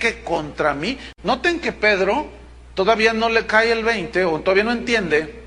Que contra mí. Noten que Pedro todavía no le cae el 20, o todavía no entiende,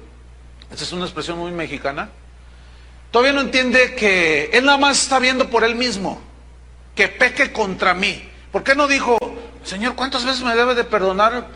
esa es una expresión muy mexicana, todavía no entiende que él nada más está viendo por él mismo, que peque contra mí. ¿Por qué no dijo, Señor, cuántas veces me debe de perdonar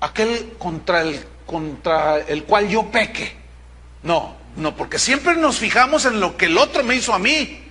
aquel contra el cual yo peque? No, porque siempre nos fijamos en lo que el otro me hizo a mí,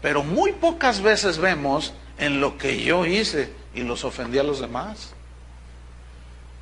pero muy pocas veces vemos en lo que yo hice y los ofendí a los demás.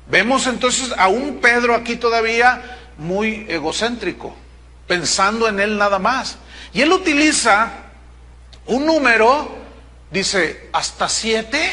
Vemos entonces a un Pedro aquí todavía muy egocéntrico, pensando en él nada más. Y él utiliza un número, dice, hasta 7,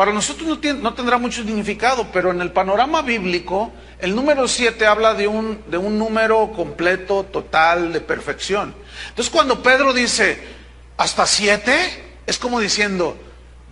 Para nosotros no tendrá mucho significado, pero en el panorama bíblico, el número 7 habla de un número completo, total, de perfección. Entonces cuando Pedro dice, ¿hasta 7? Es como diciendo,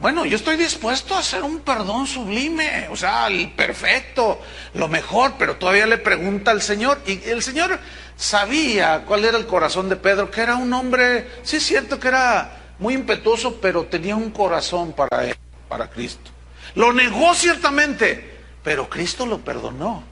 bueno, yo estoy dispuesto a hacer un perdón sublime, o sea, el perfecto, lo mejor, pero todavía le pregunta al Señor. Y el Señor sabía cuál era el corazón de Pedro, que era un hombre, sí es cierto que era muy impetuoso, pero tenía un corazón para él, para Cristo. Lo negó ciertamente, pero Cristo lo perdonó.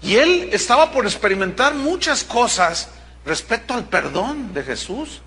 Y él estaba por experimentar muchas cosas respecto al perdón de Jesús.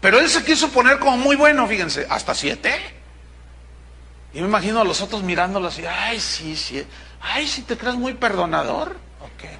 Pero él se quiso poner como muy bueno, fíjense, ¿hasta 7? Y me imagino a los otros mirándolo así, ay, sí, te crees muy perdonador. Ok.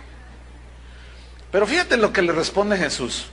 Pero fíjate lo que le responde Jesús.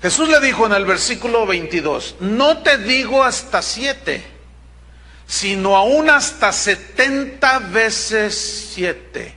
Jesús le dijo en el versículo 22, no te digo hasta 7, sino aún hasta 70 veces 7.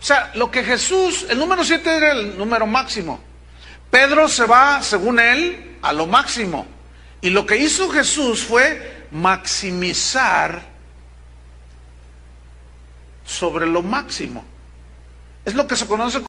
O sea, lo que Jesús, el número 7 era el número máximo. Pedro se va, según él, a lo máximo. Y lo que hizo Jesús fue maximizar sobre lo máximo. Es lo que se conoce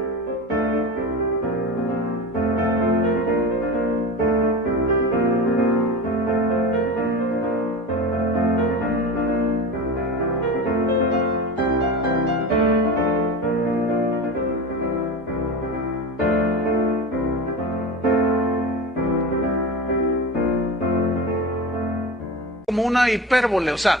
como una hipérbole, o sea,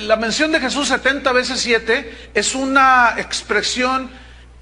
la mención de Jesús 70 veces 7 es una expresión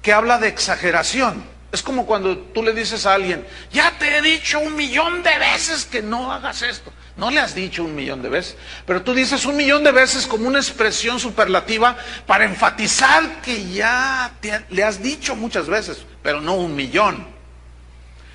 que habla de exageración. Es como cuando tú le dices a alguien, ya te he dicho 1.000.000 de veces que no hagas esto. No le has dicho 1.000.000 de veces, pero tú dices 1.000.000 de veces como una expresión superlativa para enfatizar que ya le has dicho muchas veces, pero no 1.000.000.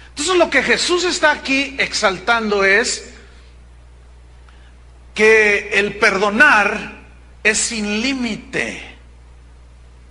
Entonces lo que Jesús está aquí exaltando es que el perdonar es sin límite.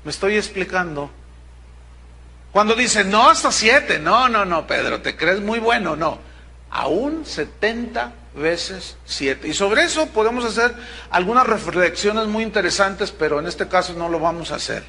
¿Me estoy explicando? Cuando dice, no, hasta 7, no, Pedro, te crees muy bueno, no. Aún 70 veces 7. Y sobre eso podemos hacer algunas reflexiones muy interesantes, pero en este caso no lo vamos a hacer.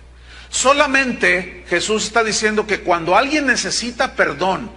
Solamente Jesús está diciendo que cuando alguien necesita perdón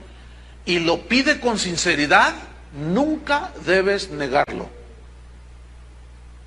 y lo pide con sinceridad, nunca debes negarlo.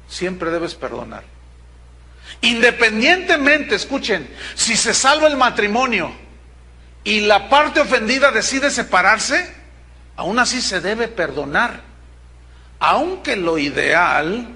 Siempre debes perdonar. Independientemente, escuchen, si se salva el matrimonio y la parte ofendida decide separarse, aún así se debe perdonar. Aunque lo ideal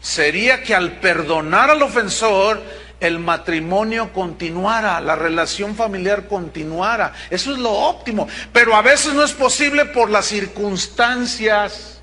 sería que al perdonar al ofensor, el matrimonio continuara, la relación familiar continuara. Eso es lo óptimo. Pero a veces no es posible por las circunstancias.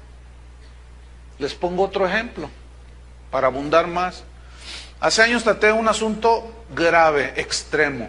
Les pongo otro ejemplo para abundar más. Hace años traté un asunto grave, extremo.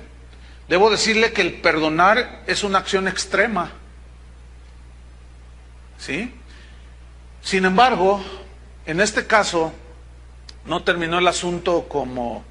Debo decirle que el perdonar es una acción extrema. ¿Sí? Sin embargo, en este caso, no terminó el asunto como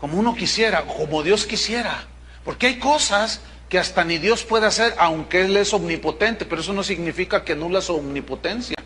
uno quisiera, como Dios quisiera. Porque hay cosas que hasta ni Dios puede hacer, aunque Él es omnipotente, pero eso no significa que anula su omnipotencia.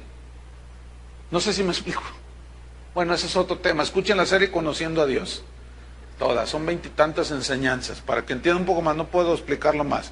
No sé si me explico. Bueno, ese es otro tema. Escuchen la serie Conociendo a Dios. Todas, son 20 y tantas enseñanzas. Para que entiendan un poco más, no puedo explicarlo más.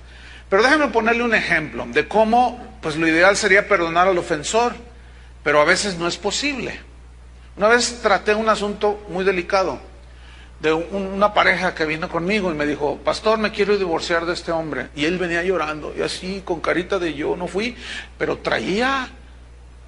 Pero déjenme ponerle un ejemplo de cómo, pues lo ideal sería perdonar al ofensor, pero a veces no es posible. Una vez traté un asunto muy delicado de una pareja que vino conmigo y me dijo, pastor, me quiero divorciar de este hombre. Y él venía llorando, y así, con carita de yo no fui, pero traía...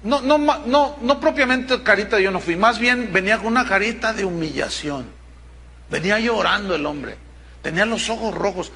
No propiamente carita de yo no fui, más bien venía con una carita de humillación. Venía llorando el hombre, tenía los ojos rojos,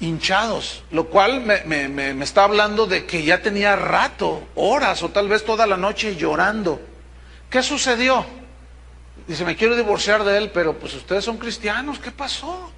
hinchados, lo cual me está hablando de que ya tenía rato, horas o tal vez toda la noche llorando. ¿Qué sucedió? Dice, me quiero divorciar de él, pero pues ustedes son cristianos, ¿qué pasó?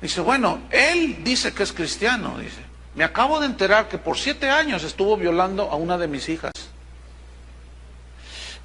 Dice, bueno, él dice que es cristiano, dice. Me acabo de enterar que por 7 años estuvo violando a una de mis hijas.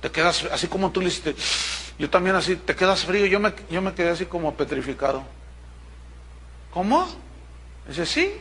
Te quedas, así como tú le hiciste, yo también así, te quedas frío, yo me quedé así como petrificado. ¿Cómo? Dice, sí.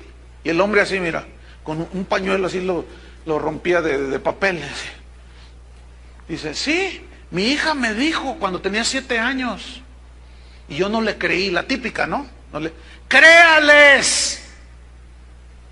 Y el hombre así, mira, con un pañuelo así lo rompía de papel. Dice, sí, mi hija me dijo cuando tenía 7 años. Y yo no le creí, la típica, ¿no? ¡Créales!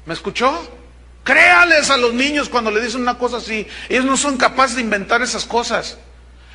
¿Me escuchó? Créales a los niños cuando le dicen una cosa así. Ellos no son capaces de inventar esas cosas.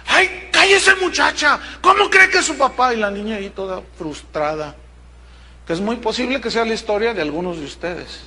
¡Ay, cállese muchacha! ¿Cómo cree que es su papá? Y la niña ahí toda frustrada. Que es muy posible que sea la historia de algunos de ustedes.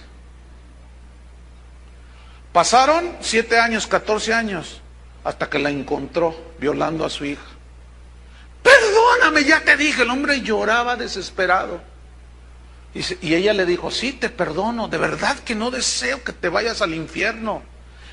Pasaron 7 años, 14 años, hasta que la encontró violando a su hija. Perdóname, ya te dije. El hombre lloraba desesperado. Y ella le dijo, sí, te perdono, de verdad que no deseo que te vayas al infierno,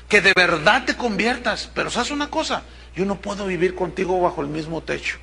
que de verdad te conviertas, pero ¿sabes una cosa? Yo no puedo vivir contigo bajo el mismo techo.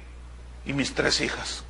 Y mis 3 hijas.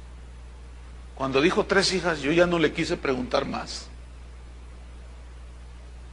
Cuando dijo 3 hijas, yo ya no le quise preguntar más.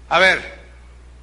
A ver,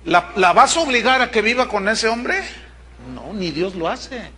¿la vas a obligar a que viva con ese hombre? No, ni Dios lo hace.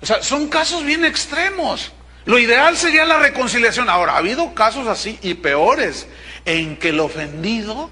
O sea, son casos bien extremos. Lo ideal sería la reconciliación. Ahora, ha habido casos así y peores, en que el ofendido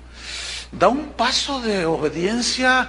da un paso de obediencia,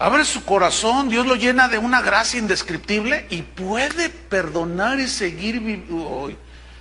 abre su corazón, Dios lo llena de una gracia indescriptible y puede perdonar y seguir viviendo.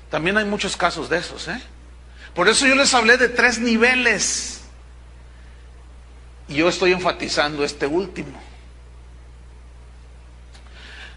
También hay muchos casos de esos, ¿eh? Por eso yo les hablé de 3 niveles. Y yo estoy enfatizando este último.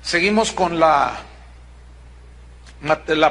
Seguimos con la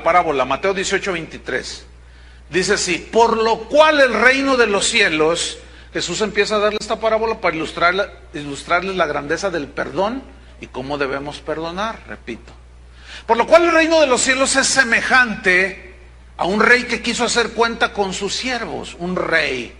parábola, Mateo 18:23. Dice así, por lo cual el reino de los cielos, Jesús empieza a darle esta parábola para ilustrarles la grandeza del perdón y cómo debemos perdonar, repito. Por lo cual el reino de los cielos es semejante a un rey que quiso hacer cuenta con sus siervos. Un rey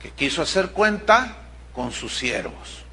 que quiso hacer cuenta con sus siervos.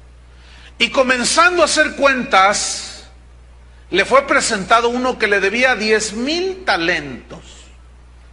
Y comenzando a hacer cuentas, le fue presentado uno que le debía 10,000 talentos.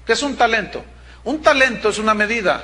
¿Qué es un talento? Un talento es una medida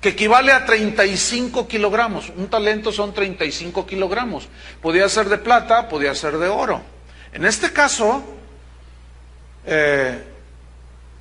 que equivale a 35 kilogramos. Un talento son 35 kilogramos. Podía ser de plata, podía ser de oro. En este caso,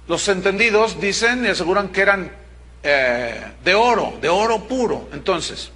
los entendidos dicen y aseguran que eran de oro puro. Entonces,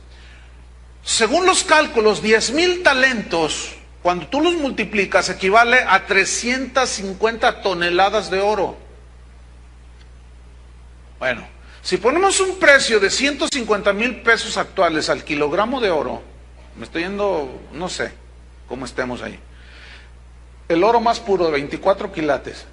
según los cálculos, 10,000 talentos, cuando tú los multiplicas, equivale a 350 toneladas de oro. Bueno, si ponemos un precio de 150,000 pesos actuales al kilogramo de oro, me estoy yendo, no sé cómo estemos ahí, el oro más puro de 24 quilates,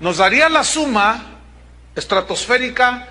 nos daría la suma estratosférica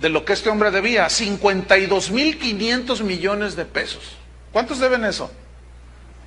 de lo que este hombre debía, 52,500 millones de pesos. ¿Cuántos deben eso?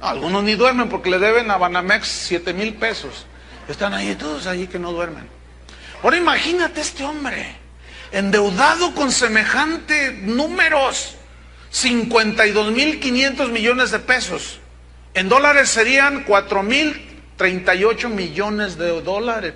Algunos ni duermen porque le deben a Banamex 7,000 pesos. Están ahí todos allí que no duermen. Ahora imagínate este hombre, endeudado con semejante números, 52,500 millones de pesos. En dólares serían 4,038 millones de dólares.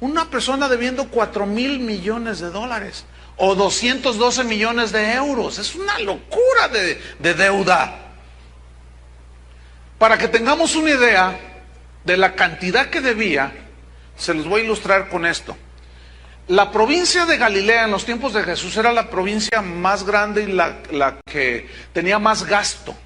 Una persona debiendo 4,000 millones de dólares o 212 millones de euros. Es una locura de deuda. Para que tengamos una idea de la cantidad que debía, se los voy a ilustrar con esto. La provincia de Galilea en los tiempos de Jesús era la provincia más grande y la que tenía más gasto,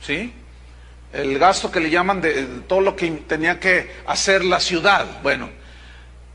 ¿sí? El gasto que le llaman de todo lo que tenía que hacer la ciudad. Bueno,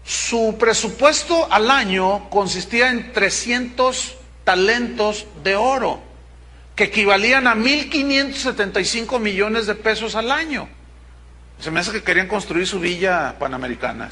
su presupuesto al año consistía en 300 talentos de oro, que equivalían a 1,575 millones de pesos al año. Se me hace que querían construir su villa panamericana.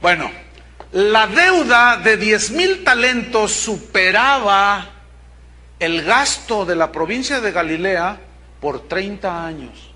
Bueno, la deuda de 10,000 talentos superaba el gasto de la provincia de Galilea por 30 años.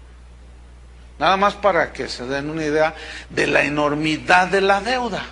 Nada más para que se den una idea de la enormidad de la deuda.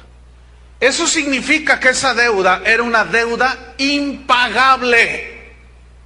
Eso significa que esa deuda era una deuda impagable,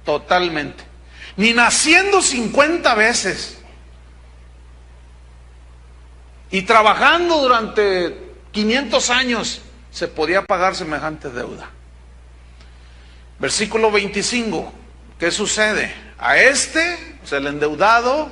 totalmente. Ni naciendo 50 veces y trabajando durante 500 años se podía pagar semejante deuda. Versículo 25, ¿qué sucede? A este, o sea, el endeudado,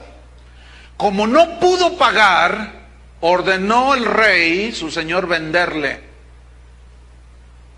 como no pudo pagar, ordenó el rey, su señor, venderle,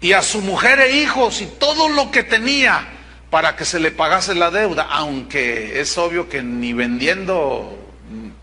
y a su mujer e hijos y todo lo que tenía, para que se le pagase la deuda, aunque es obvio que ni vendiendo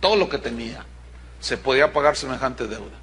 todo lo que tenía se podía pagar semejante deuda.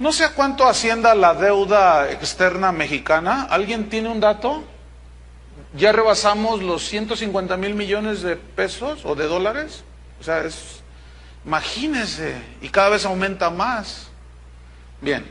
No sé a cuánto ascienda la deuda externa mexicana. ¿Alguien tiene un dato? ¿Ya rebasamos los 150,000 millones de pesos o de dólares? O sea, imagínense, y cada vez aumenta más. Bien,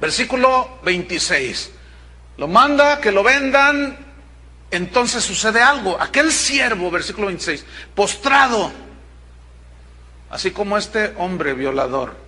versículo 26. Lo manda que lo vendan. Entonces sucede algo. Aquel siervo, versículo 26, postrado, así como este hombre violador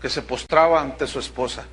que se postraba ante su esposa,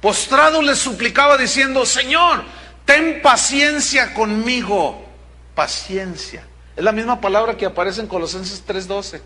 postrado le suplicaba diciendo: Señor, ten paciencia conmigo. Paciencia es la misma palabra que aparece en Colosenses 3:12.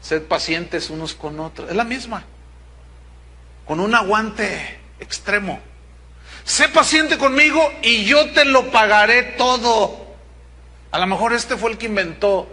Sed pacientes unos con otros. Es la misma, con un aguante extremo. Sé paciente conmigo y yo te lo pagaré todo. A lo mejor este fue el que inventó: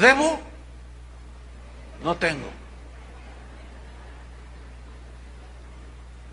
¿debo? No tengo.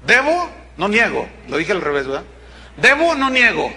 ¿Debo? No niego. Lo dije al revés, ¿verdad? ¿Debo? No niego.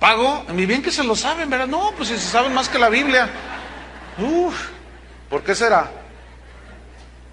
¿Pago? Y bien que se lo saben, ¿verdad? No, pues si se saben más que la Biblia. ¿Por qué será?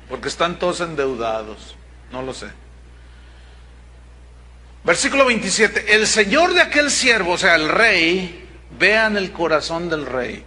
Porque están todos endeudados. No lo sé. Versículo 27. El señor de aquel siervo, o sea, el rey, vean el corazón del rey,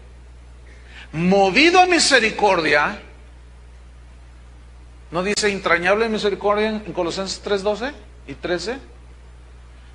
movido a misericordia. ¿No dice entrañable misericordia en Colosenses 3:12 y 13?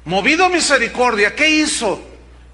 Movido a misericordia, ¿qué hizo?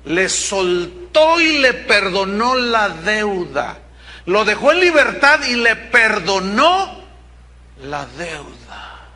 Le soltó y le perdonó la deuda. Lo dejó en libertad y le perdonó la deuda.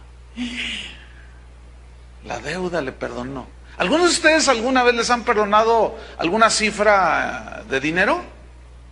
La deuda le perdonó. ¿Algunos de ustedes alguna vez les han perdonado alguna cifra de dinero?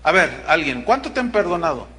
A ver, alguien, ¿cuánto te han perdonado?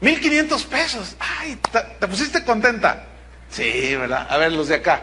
1,500 pesos. Ay, ¿te pusiste contenta? Sí, ¿verdad? A ver, los de acá.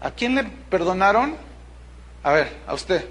¿A quién le perdonaron? A ver, a usted.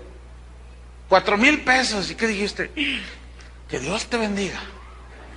4,000 pesos. ¿Y qué dijiste? Que Dios te bendiga.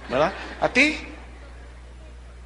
¿Verdad? ¿A ti?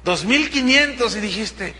2,500 y dijiste: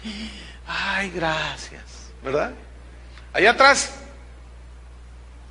ay, gracias. ¿Verdad? Allá atrás.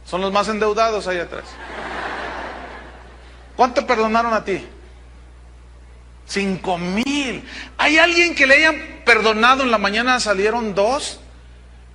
Son los más endeudados allá atrás. ¿Cuánto perdonaron a ti? 5,000. ¿Hay alguien que le hayan perdonado? En la mañana salieron dos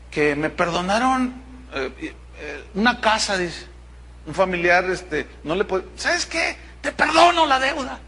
que me perdonaron una casa, dice un familiar, no le puede, ¿sabes qué? Te perdono la deuda.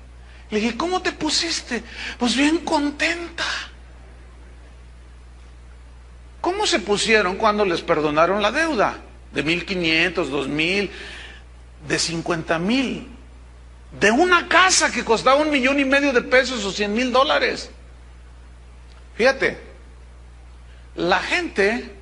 Le dije: ¿cómo te pusiste? Pues bien contenta. ¿Cómo se pusieron cuando les perdonaron la deuda? De 1,500, 2,000, de 50,000. De una casa que costaba 1,5 millones de pesos o 100,000 dólares. Fíjate, la gente,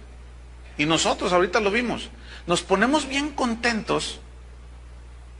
y nosotros ahorita lo vimos, nos ponemos bien contentos,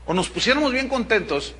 o nos pusiéramos bien contentos,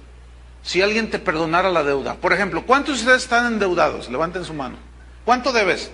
si alguien te perdonara la deuda. Por ejemplo, ¿cuántos de ustedes están endeudados? Levanten su mano. ¿Cuánto debes?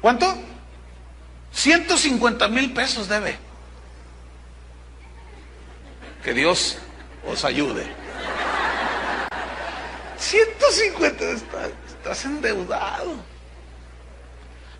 ¿Cuánto? 150,000 pesos debe. Que Dios os ayude. 150, estás endeudado.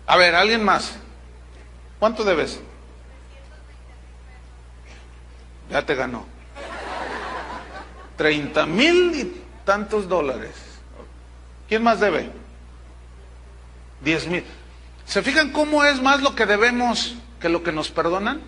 A ver, ¿alguien más? ¿Cuánto debes? Ya te ganó. 30,000 y tantos dólares. ¿Quién más debe? 10,000. ¿Se fijan cómo es más lo que debemos que lo que nos perdonan?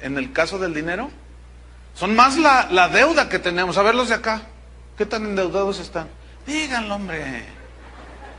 En el caso del dinero. Son más la deuda que tenemos. A ver los de acá. ¿Qué tan endeudados están? Díganlo, hombre.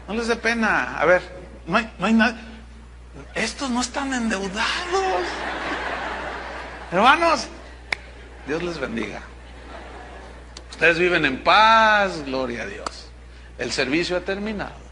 No les dé pena. A ver, no hay nada. Estos no están endeudados. Hermanos, Dios les bendiga. Ustedes viven en paz, gloria a Dios. El servicio ha terminado.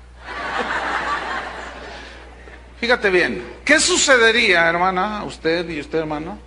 Fíjate bien, ¿qué sucedería, hermana, usted y usted, hermano,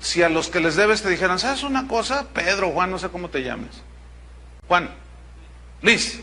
si a los que les debes te dijeran, ¿sabes una cosa? Pedro, Juan, no sé cómo te llames. Juan, Luis,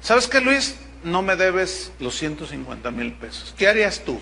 ¿sabes qué, Luis? No me debes los 150,000 pesos. ¿Qué harías tú?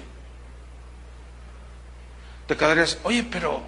Te quedarías, oye, pero,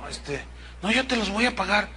no, yo te los voy a pagar.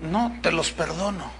No, te los perdono.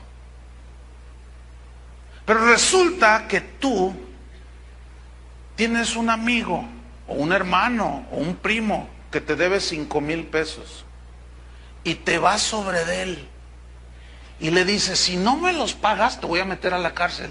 Pero resulta que tú tienes un amigo, o un hermano, o un primo, que te debe 5,000 pesos. Y te vas sobre de él. Y le dices, si no me los pagas, te voy a meter a la cárcel.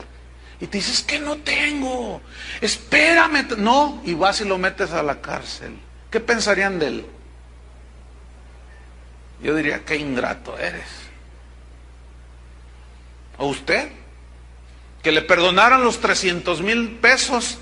Y te dices, que no tengo. Espérame. No, y vas y lo metes a la cárcel. ¿Qué pensarían de él? Yo diría, qué ingrato eres. ¿O usted? Que le perdonaran los 300,000 pesos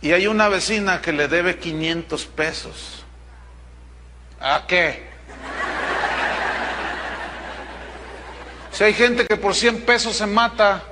y hay una vecina que le debe 500 pesos. ¿A qué? Si hay gente que por 100 pesos se mata,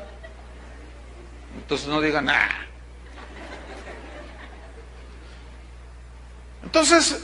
entonces no digan nada. Entonces,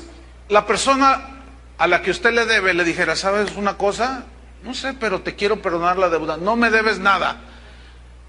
la persona a la que usted le debe le dijera, ¿sabes una cosa? No sé, pero te quiero perdonar la deuda. No me debes nada.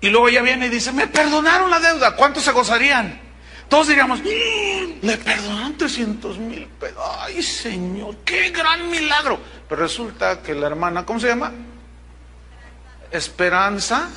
Y luego ella viene y dice, me perdonaron la deuda. ¿Cuántos se gozarían? Todos diríamos, le perdonaron 300,000 pesos. Ay, Señor, qué gran milagro. Pero resulta que la hermana, ¿cómo se llama? Esperanza.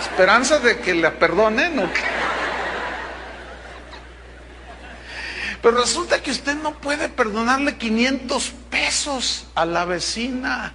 Esperanza de que la perdonen o qué. Pero resulta que usted no puede perdonarle 500 pesos a la vecina,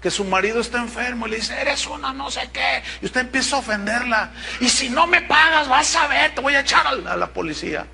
que su marido está enfermo y le dice, eres una no sé qué, y usted empieza a ofenderla, y si no me pagas, vas a ver, te voy a echar a la policía.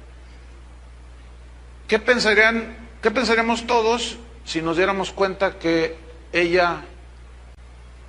¿Qué pensaríamos todos si nos diéramos cuenta que ella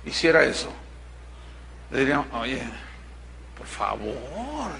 hiciera eso? Le diríamos, oye, por favor.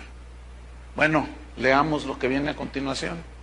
Bueno, leamos lo que viene a continuación.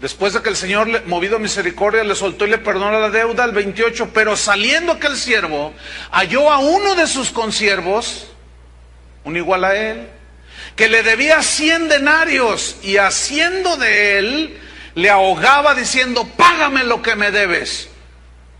Después de que el Señor, movido a misericordia, le soltó y le perdonó la deuda, el 28, pero saliendo aquel siervo, halló a uno de sus consiervos, un igual a él, que le debía 100 denarios, y haciendo de él, le ahogaba diciendo, págame lo que me debes.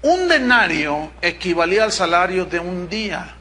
Un denario equivalía al salario de un día.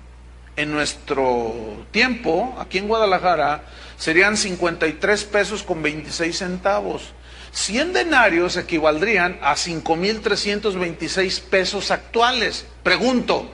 En nuestro tiempo, aquí en Guadalajara, serían 53 pesos con 26 centavos. 100 denarios equivaldrían a 5,326 pesos actuales. Pregunto,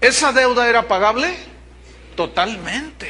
¿esa deuda era pagable? Totalmente.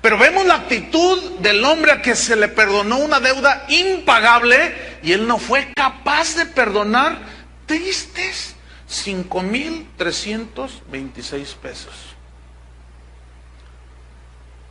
Pero vemos la actitud del hombre a que se le perdonó una deuda impagable y él no fue capaz de perdonar tristes 5,326 pesos.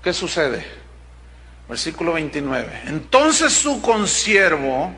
¿Qué sucede? Versículo 29. Entonces su consiervo,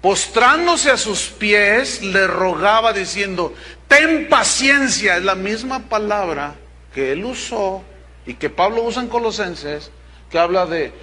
postrándose a sus pies, le rogaba diciendo, ten paciencia. Es la misma palabra que él usó y que Pablo usa en Colosenses, que habla de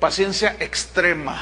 paciencia extrema,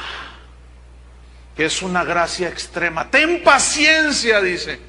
que es una gracia extrema. Ten paciencia, dice,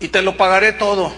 y te lo pagaré todo.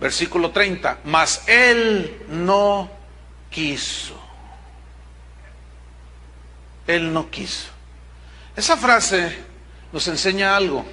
Versículo 30. Mas él no quiso. Él no quiso. Esa frase nos enseña algo,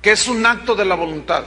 que es un acto de la voluntad.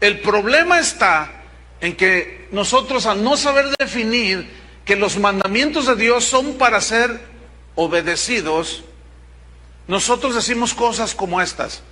El problema está en que nosotros, al no saber definir que los mandamientos de Dios son para ser obedecidos, nosotros decimos cosas como estas.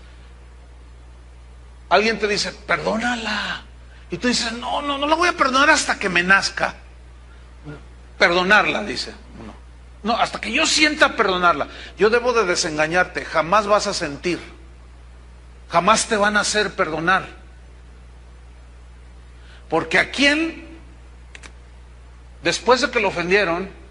Alguien te dice, perdónala. Y tú dices, no la voy a perdonar hasta que me nazca. Perdonarla, dice. No, hasta que yo sienta perdonarla. Yo debo de desengañarte. Jamás vas a sentir. Jamás te van a hacer perdonar. Porque a quien, después de que lo ofendieron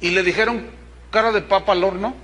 y le dijeron cara de papa al horno,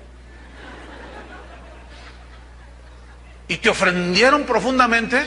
y te ofendieron profundamente,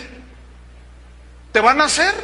te van a hacer,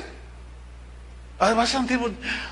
vas a sentir,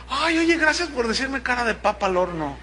ay, oye, gracias por decirme cara de papa al horno,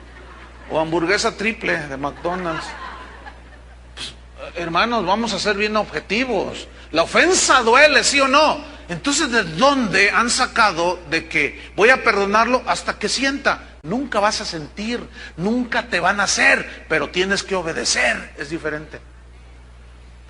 o hamburguesa triple de McDonald's. Pues, hermanos, vamos a ser bien objetivos. La ofensa duele, ¿sí o no? Entonces, ¿de dónde han sacado de que voy a perdonarlo hasta que sienta? Nunca vas a sentir, nunca te van a hacer, pero tienes que obedecer, es diferente.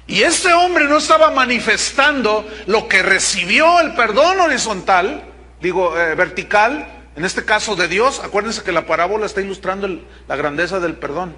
Y este hombre no estaba manifestando lo que recibió el perdón horizontal, vertical, en este caso de Dios. Acuérdense que la parábola está ilustrando la grandeza del perdón.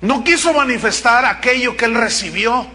No quiso manifestar aquello que él recibió.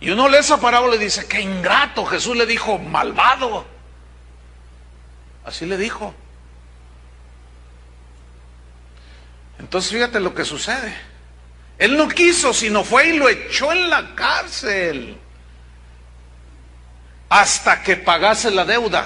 Y uno lee esa parábola y dice, qué ingrato. Jesús le dijo, malvado. Así le dijo. Entonces fíjate lo que sucede. Él no quiso, sino fue y lo echó en la cárcel hasta que pagase la deuda.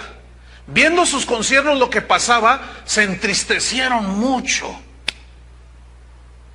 Viendo sus conciervos lo que pasaba, se entristecieron mucho.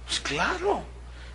Pues claro,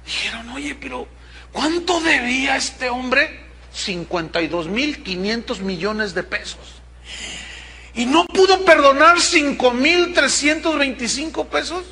dijeron, oye, pero ¿cuánto debía este hombre? 52,500 millones de pesos. ¿Y no pudo perdonar 5,325 pesos?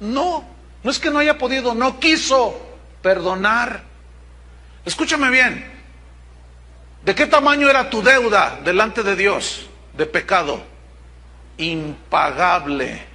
No. No es que no haya podido, no quiso perdonar. Escúchame bien. ¿De qué tamaño era tu deuda delante de Dios de pecado? Impagable.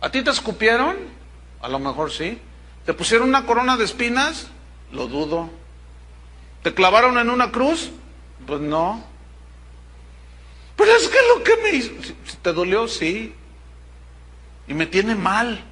¿A ti te escupieron? A lo mejor sí. ¿Te pusieron una corona de espinas? Lo dudo. ¿Te clavaron en una cruz? Pues no. Pero es que lo que me hizo, ¿te dolió? Sí. Y me tiene mal.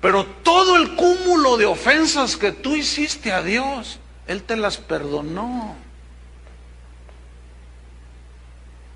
Pero todo el cúmulo de ofensas que tú hiciste a Dios, Él te las perdonó.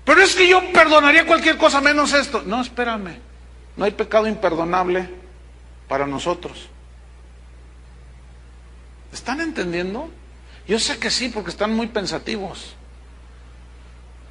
Pero es que yo perdonaría cualquier cosa menos esto. No, espérame. No hay pecado imperdonable para nosotros. ¿Están entendiendo? Yo sé que sí, porque están muy pensativos.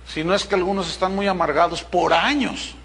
Si no es que algunos están muy amargados por años.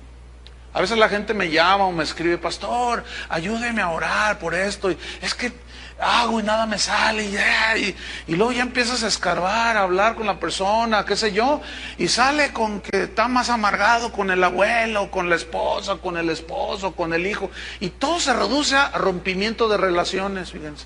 A veces la gente me llama o me escribe, pastor, ayúdeme a orar por esto. Es que hago y nada me sale. Y luego ya empiezas a escarbar, a hablar con la persona, qué sé yo. Y sale con que está más amargado con el abuelo, con la esposa, con el esposo, con el hijo. Y todo se reduce a rompimiento de relaciones, fíjense.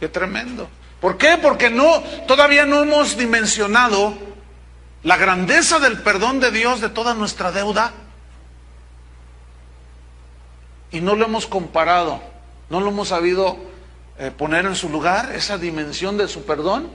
Qué tremendo. ¿Por qué? Porque todavía no hemos dimensionado la grandeza del perdón de Dios de toda nuestra deuda. Y no lo hemos comparado, no lo hemos sabido poner en su lugar, esa dimensión de su perdón.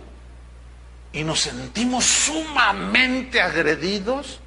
Y nos sentimos sumamente agredidos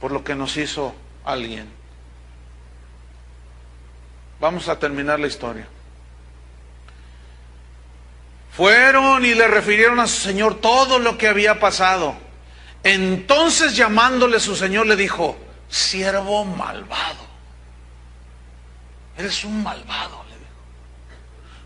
por lo que nos hizo alguien. Vamos a terminar la historia. Fueron y le refirieron a su señor todo lo que había pasado. Entonces, llamándole su señor, le dijo, siervo malvado. Eres un malvado, le dijo.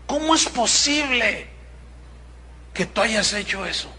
¿Cómo es posible que tú hayas hecho eso?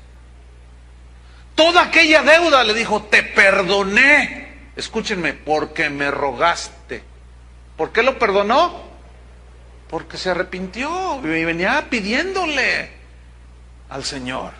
Toda aquella deuda, le dijo, te perdoné. Escúchenme, porque me rogaste. ¿Por qué lo perdonó? Porque se arrepintió y venía pidiéndole al Señor.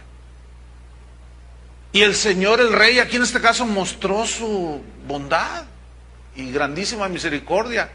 Y el Señor, el Rey, aquí en este caso mostró su bondad y grandísima misericordia.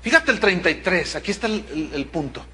Fíjate el 33, aquí está el punto.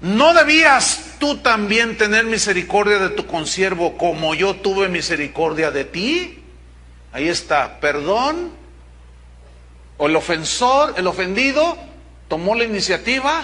¿No debías tú también tener misericordia de tu consiervo como yo tuve misericordia de ti? Ahí está, perdón. O el ofensor, el ofendido, tomó la iniciativa,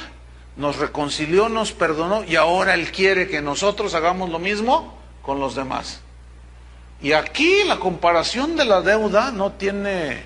nos reconcilió, nos perdonó y ahora Él quiere que nosotros hagamos lo mismo con los demás. Y aquí la comparación de la deuda no tiene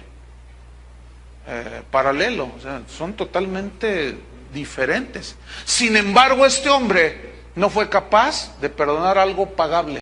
paralelo, o sea, son totalmente diferentes. Sin embargo, este hombre no fue capaz de perdonar algo pagable.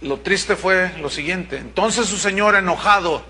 Lo triste fue lo siguiente: entonces su señor, enojado,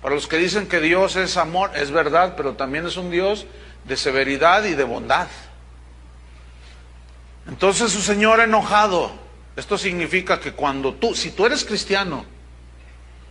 para los que dicen que Dios es amor, es verdad, pero también es un Dios de severidad y de bondad. Entonces su señor, enojado, esto significa que si tú eres cristiano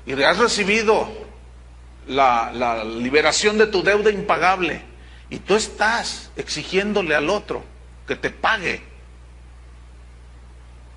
y has recibido la liberación de tu deuda impagable y tú estás exigiéndole al otro que te pague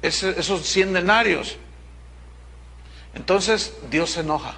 esos 100 denarios, entonces Dios se enoja.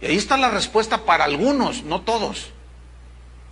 Y ahí está la respuesta para algunos, no todos,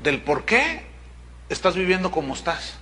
del por qué estás viviendo como estás.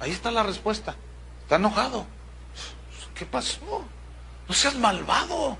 Ahí está la respuesta. Está enojado. ¿Qué pasó? No seas malvado.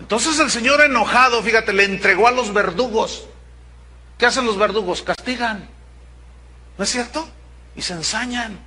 Entonces el Señor, enojado, fíjate, le entregó a los verdugos. ¿Qué hacen los verdugos? Castigan. ¿No es cierto? Y se ensañan.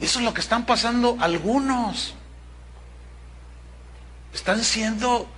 Y eso es lo que están pasando algunos. Están siendo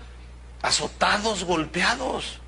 azotados, golpeados.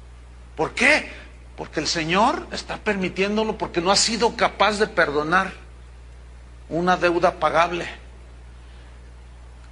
¿Por qué? Porque el Señor está permitiéndolo, porque no ha sido capaz de perdonar una deuda pagable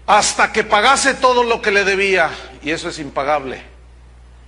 hasta que pagase todo lo que le debía, y eso es impagable.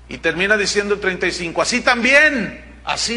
Y termina diciendo el 35, así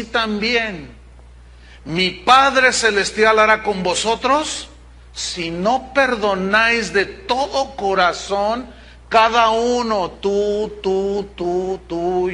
también, mi Padre Celestial hará con vosotros si no perdonáis de todo corazón, cada uno, tú,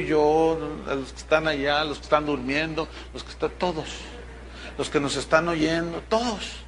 yo, los que están allá, los que están durmiendo, los que están, todos, los que nos están oyendo, todos.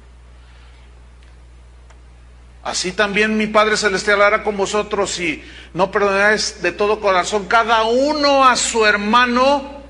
Así también mi Padre Celestial hará con vosotros si no perdonáis de todo corazón, cada uno a su hermano,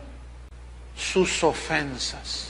sus ofensas.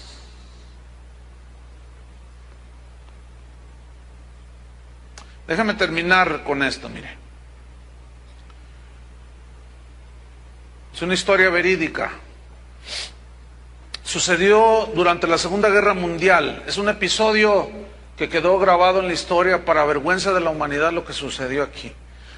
Déjame terminar con esto, mire. Es una historia verídica. Sucedió durante la Segunda Guerra Mundial. Es un episodio que quedó grabado en la historia para vergüenza de la humanidad, lo que sucedió aquí.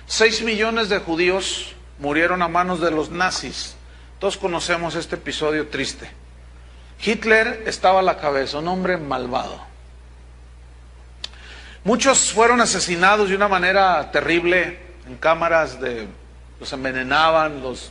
6 millones de judíos murieron a manos de los nazis. Todos conocemos este episodio triste. Hitler estaba a la cabeza, un hombre malvado. Muchos fueron asesinados de una manera terrible en cámaras los envenenaban, los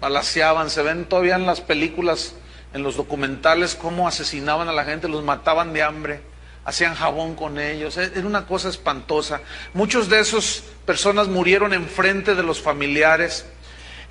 balaceaban. Se ven todavía en las películas, en los documentales, cómo asesinaban a la gente, los mataban de hambre, hacían jabón con ellos. Era una cosa espantosa. Muchos de esas personas murieron enfrente de los familiares.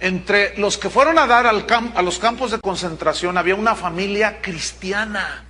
Entre los que fueron a dar a los campos de concentración había una familia cristiana.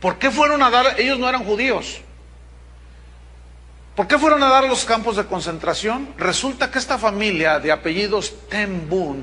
¿Por qué fueron a dar? Ellos no eran judíos. ¿Por qué fueron a dar a los campos de concentración? Resulta que esta familia de apellidos Ten Boom,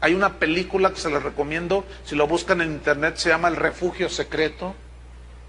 hay una película que se les recomiendo, si lo buscan en internet, se llama El Refugio Secreto.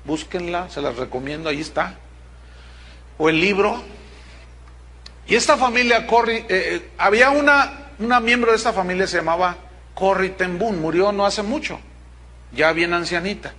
Búsquenla, se las recomiendo, ahí está. O el libro. Y esta familia, había una miembro de esta familia, se llamaba Corrie Ten Boom, murió no hace mucho, ya bien ancianita.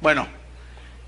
Bueno,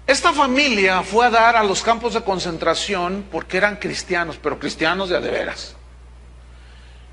esta familia fue a dar a los campos de concentración porque eran cristianos, pero cristianos de a de veras.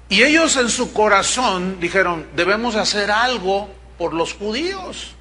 Y ellos en su corazón dijeron, debemos hacer algo por los judíos.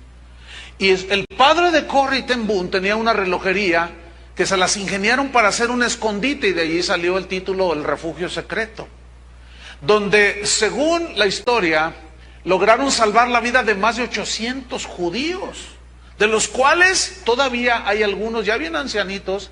Y el padre de Corrie Ten Boom tenía una relojería que se las ingeniaron para hacer un escondite, y de allí salió el título El Refugio Secreto, donde, según la historia, lograron salvar la vida de más de 800 judíos, de los cuales todavía hay algunos ya bien ancianitos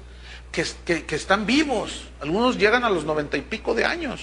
que están vivos. Algunos llegan a los 90 y pico de años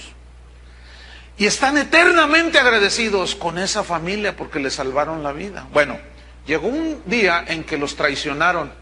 y están eternamente agradecidos con esa familia porque les salvaron la vida. Bueno, llegó un día en que los traicionaron,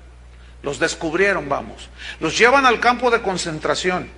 los descubrieron, los llevan al campo de concentración.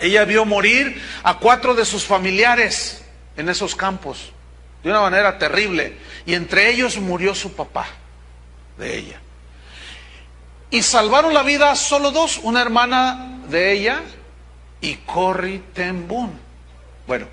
Ella vio morir a 4 de sus familiares en esos campos de una manera terrible, y entre ellos murió su papá de ella. Y salvaron la vida solo 2, una hermana de ella y Corrie Ten Boom. Bueno,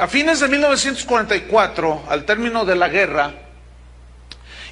a fines de 1944, al término de la guerra,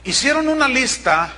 Hicieron una lista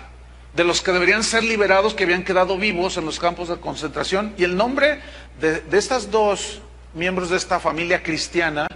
de los que deberían ser liberados, que habían quedado vivos en los campos de concentración, y el nombre de estas dos miembros de esta familia cristiana,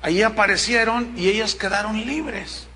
ahí aparecieron y ellas quedaron libres.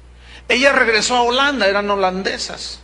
Ella regresó a Holanda, eran holandesas,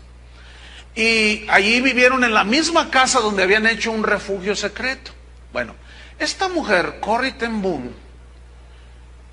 y allí vivieron en la misma casa donde habían hecho un refugio secreto. Bueno, esta mujer, Corrie ten Boom,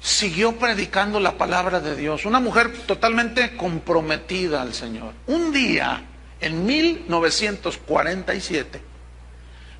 siguió predicando la palabra de Dios, una mujer totalmente comprometida al Señor. Un día, en 1947,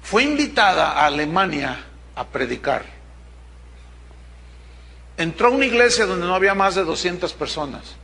fue invitada a Alemania a predicar. Entró a una iglesia donde no había más de 200 personas.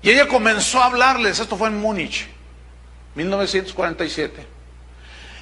Y ella comenzó a hablarles, esto fue en Múnich, 1947.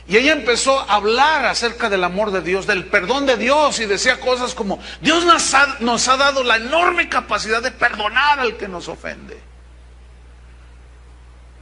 Y ella empezó a hablar acerca del amor de Dios, del perdón de Dios, y decía cosas como: Dios nos ha dado la enorme capacidad de perdonar al que nos ofende.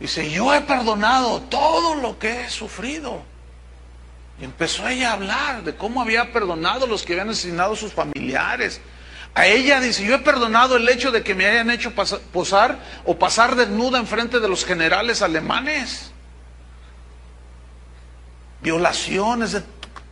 Dice: yo he perdonado todo lo que he sufrido. Y empezó ella a hablar de cómo había perdonado a los que habían asesinado a sus familiares. A ella dice: yo he perdonado el hecho de que me hayan hecho posar o pasar desnuda enfrente de los generales alemanes. Violaciones,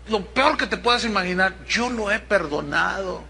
lo peor que te puedas imaginar, yo lo he perdonado.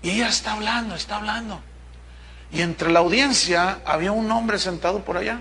Y ella está hablando. Y entre la audiencia había un hombre sentado por allá.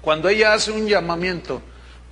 Cuando ella hace un llamamiento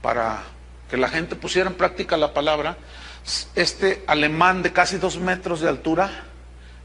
para que la gente pusiera en práctica la palabra, este alemán de casi 2 metros de altura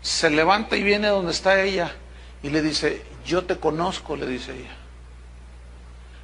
se levanta y viene donde está ella y le dice: yo te conozco, le dice ella.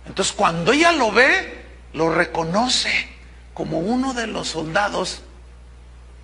Entonces, cuando ella lo ve, lo reconoce como uno de los soldados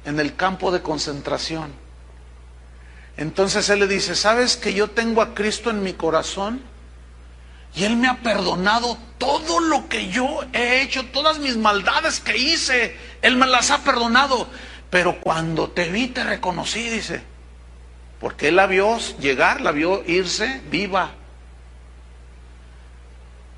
en el campo de concentración. Entonces él le dice: ¿sabes que yo tengo a Cristo en mi corazón? Y Él me ha perdonado todo lo que yo he hecho, todas mis maldades que hice, Él me las ha perdonado. Pero cuando te vi, te reconocí, dice, porque Él la vio llegar, la vio irse viva.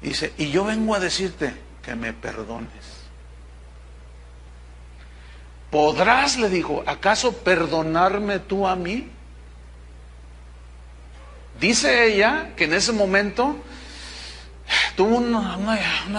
Dice: y yo vengo a decirte que me perdones. ¿Podrás, le dijo, acaso perdonarme tú a mí? Dice ella que en ese momento tuvo un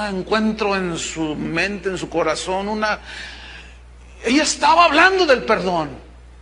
encuentro en su mente, en su corazón, ella estaba hablando del perdón.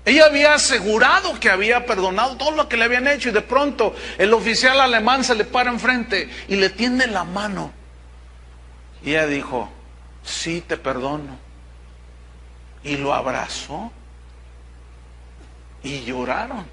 Ella había asegurado que había perdonado todo lo que le habían hecho, y de pronto el oficial alemán se le para enfrente y le tiende la mano. Y ella dijo: sí, te perdono. Y lo abrazó y lloraron.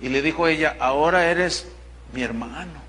Y le dijo ella: ahora eres mi hermano.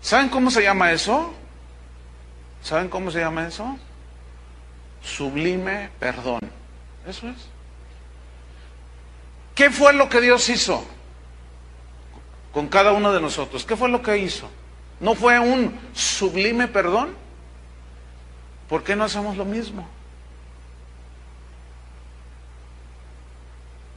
¿Saben cómo se llama eso? ¿Saben cómo se llama eso? Sublime perdón. Eso es. ¿Qué fue lo que Dios hizo con cada uno de nosotros? ¿Qué fue lo que hizo? ¿No fue un sublime perdón? ¿Por qué no hacemos lo mismo?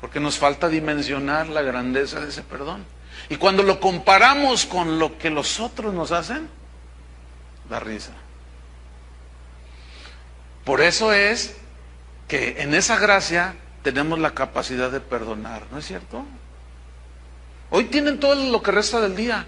Porque nos falta dimensionar la grandeza de ese perdón. Y cuando lo comparamos con lo que los otros nos hacen, da risa. Por eso es que en esa gracia tenemos la capacidad de perdonar, ¿no es cierto? Hoy tienen todo lo que resta del día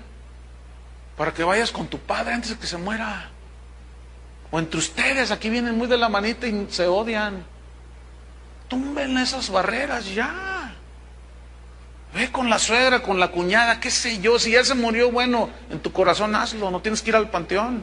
para que vayas con tu padre antes de que se muera. O entre ustedes, aquí vienen muy de la manita y se odian. Tumben esas barreras ya. Ve con la suegra, con la cuñada, qué sé yo. Si ya se murió, bueno, en tu corazón hazlo, no tienes que ir al panteón.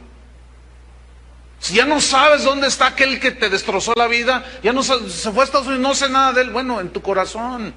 Si ya no sabes dónde está aquel que te destrozó la vida, ya no se fue a Estados Unidos, no sé nada de él, bueno, en tu corazón.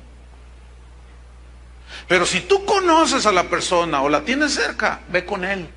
Pero si tú conoces a la persona o la tienes cerca, ve con él.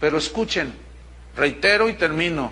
Pero escuchen, reitero y termino,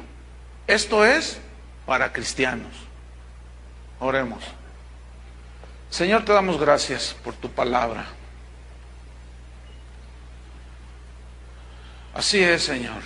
esto es para cristianos. Oremos. Señor, te damos gracias por tu palabra. Así es, Señor.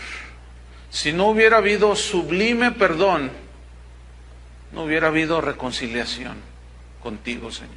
Si no hubiera habido sublime perdón, no hubiera habido reconciliación contigo, Señor.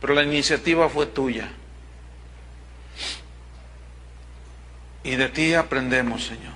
Pero la iniciativa fue tuya. Y de ti aprendemos, Señor.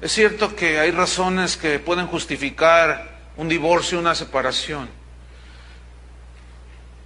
Es cierto que hay razones que pueden justificar un divorcio, una separación.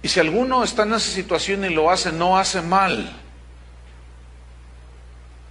Y si alguno está en esa situación y lo hace, no hace mal.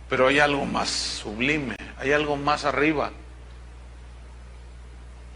Pero hay algo más sublime, hay algo más arriba.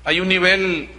Hay un nivel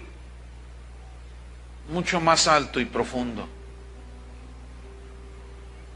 mucho más alto y profundo.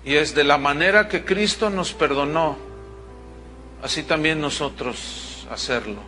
Y es de la manera que Cristo nos perdonó, así también nosotros hacerlo.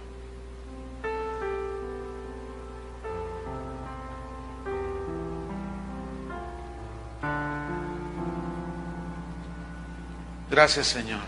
Gracias, Señor.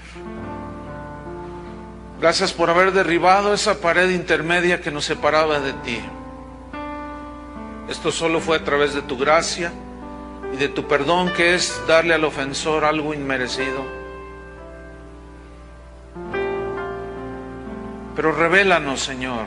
Gracias por haber derribado esa pared intermedia que nos separaba de ti. Esto solo fue a través de tu gracia y de tu perdón, que es darle al ofensor algo inmerecido. Pero revélanos, Señor,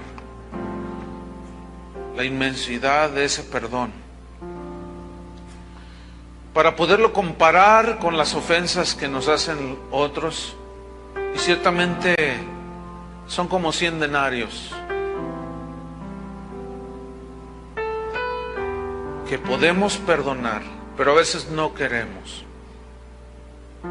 la inmensidad de ese perdón, para poderlo comparar con las ofensas que nos hacen otros. Y ciertamente son como 100 denarios que podemos perdonar, pero a veces no queremos.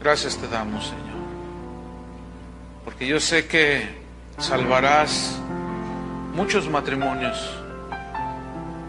Gracias te damos, Señor, porque yo sé que salvarás muchos matrimonios,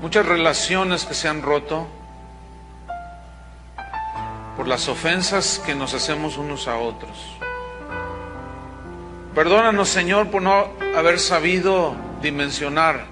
muchas relaciones que se han roto por las ofensas que nos hacemos unos a otros. Perdónanos, Señor, por no haber sabido dimensionar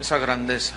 esa grandeza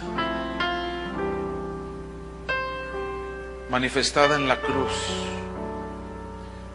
manifestada en la cruz,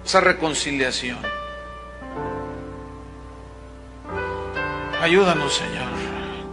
esa reconciliación. Ayúdanos, Señor.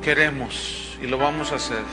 Queremos y lo vamos a hacer.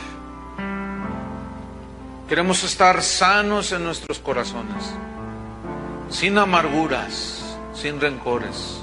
Queremos estar sanos en nuestros corazones, sin amarguras, sin rencores,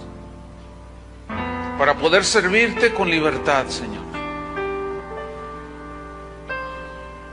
para poder servirte con libertad, Señor.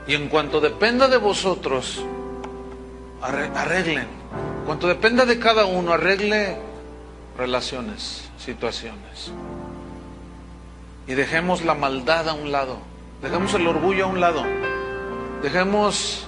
Y en cuanto dependa de vosotros, arreglen. En cuanto dependa de cada uno, arregle relaciones, situaciones. Y dejemos la maldad a un lado, dejemos el orgullo a un lado, dejemos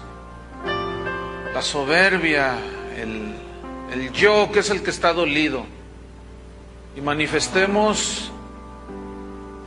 la soberbia, el yo, que es el que está dolido, y manifestemos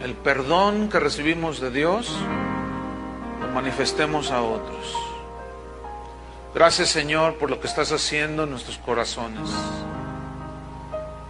el perdón que recibimos de Dios, lo manifestemos a otros. Gracias, Señor, por lo que estás haciendo en nuestros corazones.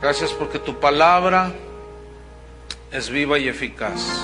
Gracias porque tu palabra es viva y eficaz,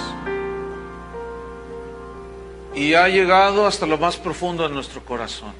y ha llegado hasta lo más profundo de nuestro corazón.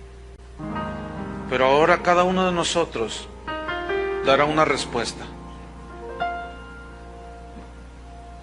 Pero ahora cada uno de nosotros dará una respuesta.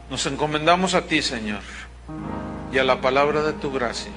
Nos encomendamos a ti, Señor, y a la palabra de tu gracia.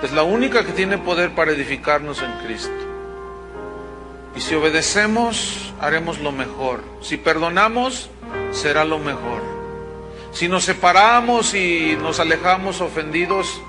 Es la única que tiene poder para edificarnos en Cristo. Y si obedecemos, haremos lo mejor. Si perdonamos, será lo mejor. Si nos separamos y nos alejamos ofendidos,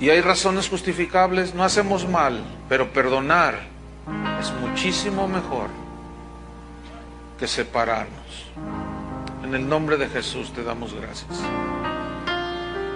y hay razones justificables, no hacemos mal, pero perdonar es muchísimo mejor que separarnos. En el nombre de Jesús te damos gracias.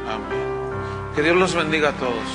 Amén. Que Dios los bendiga a todos.